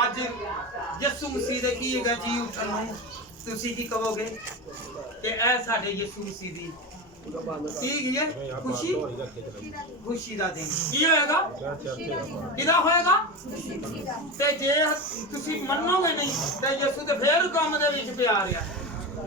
ਅੱਜ ਯਿਸੂ ਮਸੀਹ ਦੇ ਕੀ ਹੈਗਾ ਜੀ ਉੱਠਣ ਨੂੰ ਤੁਸੀਂ ਕੀ ਕਹੋਗੇ ਕਿ ਇਹ ਸਾਡੇ ਯਿਸੂ ਮਸੀਹ ਦੀ ਕੀ ਹੈ ਖੁਸ਼ੀ ਖੁਸ਼ੀ ਦਾ ਦਿਨ ਕੀ ਹੋਏਗਾ ਕਿਹਦਾ ਹੋਏਗਾ ਤੇ ਜੇ ਤੁਸੀਂ ਮੰਨੋਗੇ ਨਹੀਂ ਤੇ ਯਿਸੂ ਤੇ ਫੇਰ ਕੰਮ ਦੇ ਵਿੱਚ ਪਿਆ ਰਿਹਾ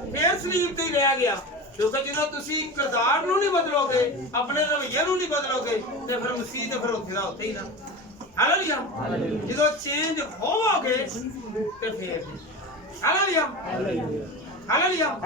ਫੇਰ ਸਲੀਬ ਤੇ ਹੀ ਰਹਿ ਗਿਆ ਕਿਉਂਕਿ ਜਦੋਂ ਤੁਸੀਂ ਕਿਰਦਾਰ ਨੂੰ ਨਹੀਂ ਬਦਲੋਗੇ ਆਪਣੇ ਰਵੱਈਏ ਨੂੰ ਨਹੀਂ ਬਦਲੋਗੇ ਤੇ ਫਿਰ ਮਸੀਹ ਤੇ ਫਿਰ ਉੱਥੇ ਦਾ ਉੱਥੇ ਹੀ ਨਾ ਹਾਲੇਲੂਇਆ ਜਦੋਂ ਚੇਂਜ ਹੋਵੋਗੇ ਤੇ ਫੇਰ ਹਾਲੇਲੂਇਆ ਹਾਲੇਲੂਇਆ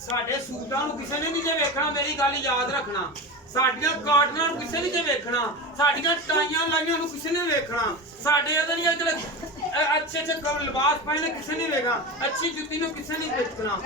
ਸਾਡੇ ਸੂਟਾਂ ਨੂੰ ਕਿਸੇ ਨੇ ਨਹੀਂ ਜੇ ਵੇਖਣਾ ਮੇਰੀ ਗੱਲ ਯਾਦ ਰੱਖਣਾ ਸਾਡੀਆਂ ਕਾਟਨਾਂ ਨੂੰ ਕਿਸੇ ਨੇ ਜੇ ਵੇਖਣਾ ਸਾਡੀਆਂ ਟਾਈਆਂ ਲਾਈਆਂ ਨੂੰ ਕਿਸੇ ਨੇ ਵੇਖਣਾ ਸਾਡੇ ਉਹਦੇ ਨਹੀਂ ਜਿਹੜੇ ਅੱਛੇ ਲਿਬਾਸ ਪਹਿਨੇ ਕਿਸੇ ਨੇ ਵੇਖਣਾ ਅੱਛੀ ਜੁੱਤੀ ਨੂੰ ਕਿਸੇ ਨੇ ਵੇਖਣਾ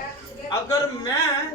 ਅਗਰ ਮੈਂ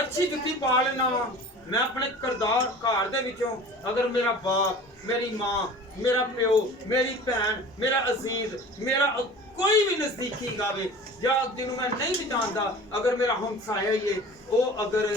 ਅੱਛੀ ਜੁੱਤੀ ਪਾ ਲੈਣਾ ਵਾ ਮੈਂ ਆਪਣੇ ਕਿਰਦਾਰ ਘਰ ਦੇ ਵਿੱਚੋਂ ਅਗਰ ਮੇਰਾ ਬਾਪ ਮੇਰੀ ਮਾਂ ਮੇਰਾ ਪਿਓ ਮੇਰੀ ਭੈਣ ਮੇਰਾ ਅਜ਼ੀਜ਼ ਮੇਰਾ ਕੋਈ ਵੀ ਨਜ਼ਦੀਕੀ ਗਾਵੇ ਜਾਂ ਜਿਹਨੂੰ ਮੈਂ ਨਹੀਂ ਵੀ ਜਾਣਦਾ ਅਗਰ ਮੇਰਾ ਹਮਸਾਇਆ ਹੀ ਹੈ ਉਹ ਅਗਰ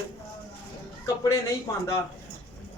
ਕੱਪੜੇ ਨਹੀਂ ਪਾਉਂਦਾ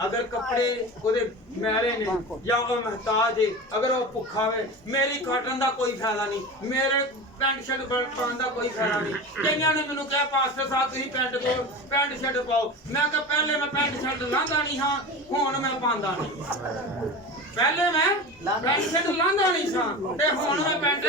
ਅਗਰ ਕੱਪੜੇ ਉਹਦੇ ਮੈਲੇ ਨੇ ਜਾਂ ਉਹ ਮਹਤਾਜ ਹੈ ਅਗਰ ਉਹ ਭੁੱਖਾ ਵੇ ਮੇਰੀ ਕਾਟਨ ਦਾ ਕੋਈ ਫਾਇਦਾ ਨਹੀਂ ਮੇਰੇ ਪੈਂਟ ਸ਼ਰਟ ਪਾਉਣ ਦਾ ਕੋਈ ਫਾਇਦਾ ਨਹੀਂ ਕਈਆਂ ਨੇ ਮੈਨੂੰ ਕਿਹਾ ਪਾਸਟਰ ਸਾਹਿਬ ਤੁਸੀਂ ਪੈਂਟ ਸ਼ਰਟ ਪਾਓ ਮੈਂ ਕਿਹਾ ਪਹਿਲੇ ਮੈਂ ਪੈਂਟ ਸ਼ਰਟ ਲਾਂਦਾ ਨਹੀਂ ਹਾਂ ਹੁਣ ਮੈਂ ਪਾਉਂਦਾ ਨਹੀਂ ਪਹਿਲੇ ਮੈਂ ਪੈਂਟ ਸ਼ਰਟ ਲਾਂਦਾ ਨਹੀਂ ਸਾਂ ਤੇ ਹੁਣ ਮੈਂ ਪੈਂਟ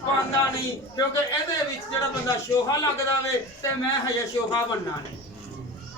ਪਾਉਂਦਾ ਨਹੀਂ ਕਿਉਂਕਿ ਇਹਦੇ ਵਿੱਚ ਜਿਹੜਾ ਬੰਦਾ ਸ਼ੋਹਾ ਲੱਗਦਾ ਵੇ ਤੇ ਮੈਂ ਹਜੇ ਸ਼ੋਹਾ ਬਣਨਾ ਨਹੀਂ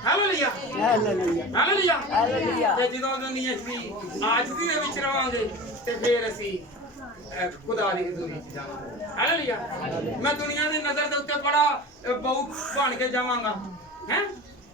ਹਾਲੇਲੂਇਆ ਹਾਲੇਲੂਇਆ ਹਾਲੇਲੂਇਆ ਤੇ ਜਦੋਂ ਦੁਨੀਆ ਅਸੀਂ ਆਜ਼ਦੀ ਦੇ ਵਿੱਚ ਰਵਾਂਗੇ ਤੇ ਫਿਰ ਅਸੀਂ ਖੁਦਾ ਦੀ ਹਜ਼ੂਰੀ ਵਿੱਚ ਜਾਵਾਂਗੇ ਹਾਲੇਲੂਇਆ ਮੈਂ ਦੁਨੀਆ ਦੀ ਨਜ਼ਰ ਦੇ ਉੱਤੇ ਬੜਾ ਬਹੁ ਬਣ ਕੇ ਜਾਵਾਂਗਾ ਹੈ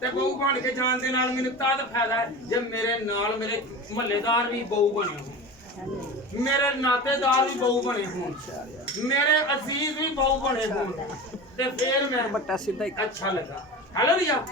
ਤੇ ਬਹੁ ਬਣ ਕੇ ਜਾਣ ਦੇ ਨਾਲ ਮੈਨੂੰ ਤਾਂ ਫਾਇਦਾ ਹੈ ਜੇ ਮੇਰੇ ਨਾਲ ਮੇਰੇ ਮਹੱਲੇਦਾਰ ਵੀ ਬਹੁ ਬਣੇ ਹੋਣ ਮੇਰੇ ਨਾਤੇਦਾਰ ਵੀ ਬਹੁ ਬਣੇ ਹੋਣ ਮੇਰੇ ਅਜ਼ੀਜ਼ ਵੀ ਬਹੁ ਬਣੇ ਹੋਣ ਤੇ ਫਿਰ ਮੈਂ ਬੱਟਾ ਸਿੱਧਾ ਅੱਛਾ ਲੱਗਾ ਹਾਲੇਲੂਇਆ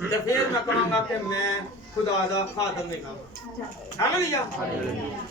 ਤੇ ਫਿਰ ਮੈਂ ਕਹਾਂਗਾ ਕਿ ਮੈਂ ਖੁਦਾ ਦਾ ਖਾਦਮ ਹੈਗਾ ਹਾਲੇਲੂਇਆ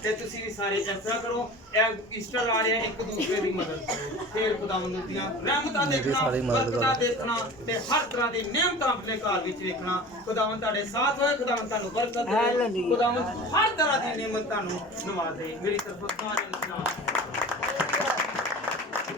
ਤੇ ਤੁਸੀਂ ਵੀ ਸਾਰੇ ਇਸ ਤਰ੍ਹਾਂ ਕਰੋ ਇਹ ਈਸਟਰ ਆ ਰਿਹਾ ਇੱਕ ਦੂਸਰੇ ਦੀ ਮਦਦ ਕਰੋ ਫਿਰ ਖੁਦਾਵੰਦ ਦੀਆਂ ਰਹਿਮਤਾਂ ਦੇਖਣਾ ਬਰਕਤਾਂ ਦੇਖਣਾ ਤੇ ਹਰ ਤਰ੍ਹਾਂ ਦੀ ਨਿਯਮਤਾਂ ਆਪਣੇ ਘਰ ਵਿੱਚ ਵੇਖਣਾ ਖੁਦਾਵੰਦ ਤੁਹਾਡੇ ਸਾਥ ਹੋਏ ਖੁਦਾਵੰਦ ਤੁਹਾਨੂੰ ਬਰਕਤ ਦੇ ਖੁਦਾਵੰਦ ਹਰ ਤਰ੍ਹਾਂ ਦੀ ਨਿਯਮਤ ਤੁਹਾਨੂੰ ਨਵਾਜ਼ੇ ਮੇਰੀ ਤਰਫੋਂ ਸਾਰਿਆਂ ਨੂੰ ਸਲਾਮ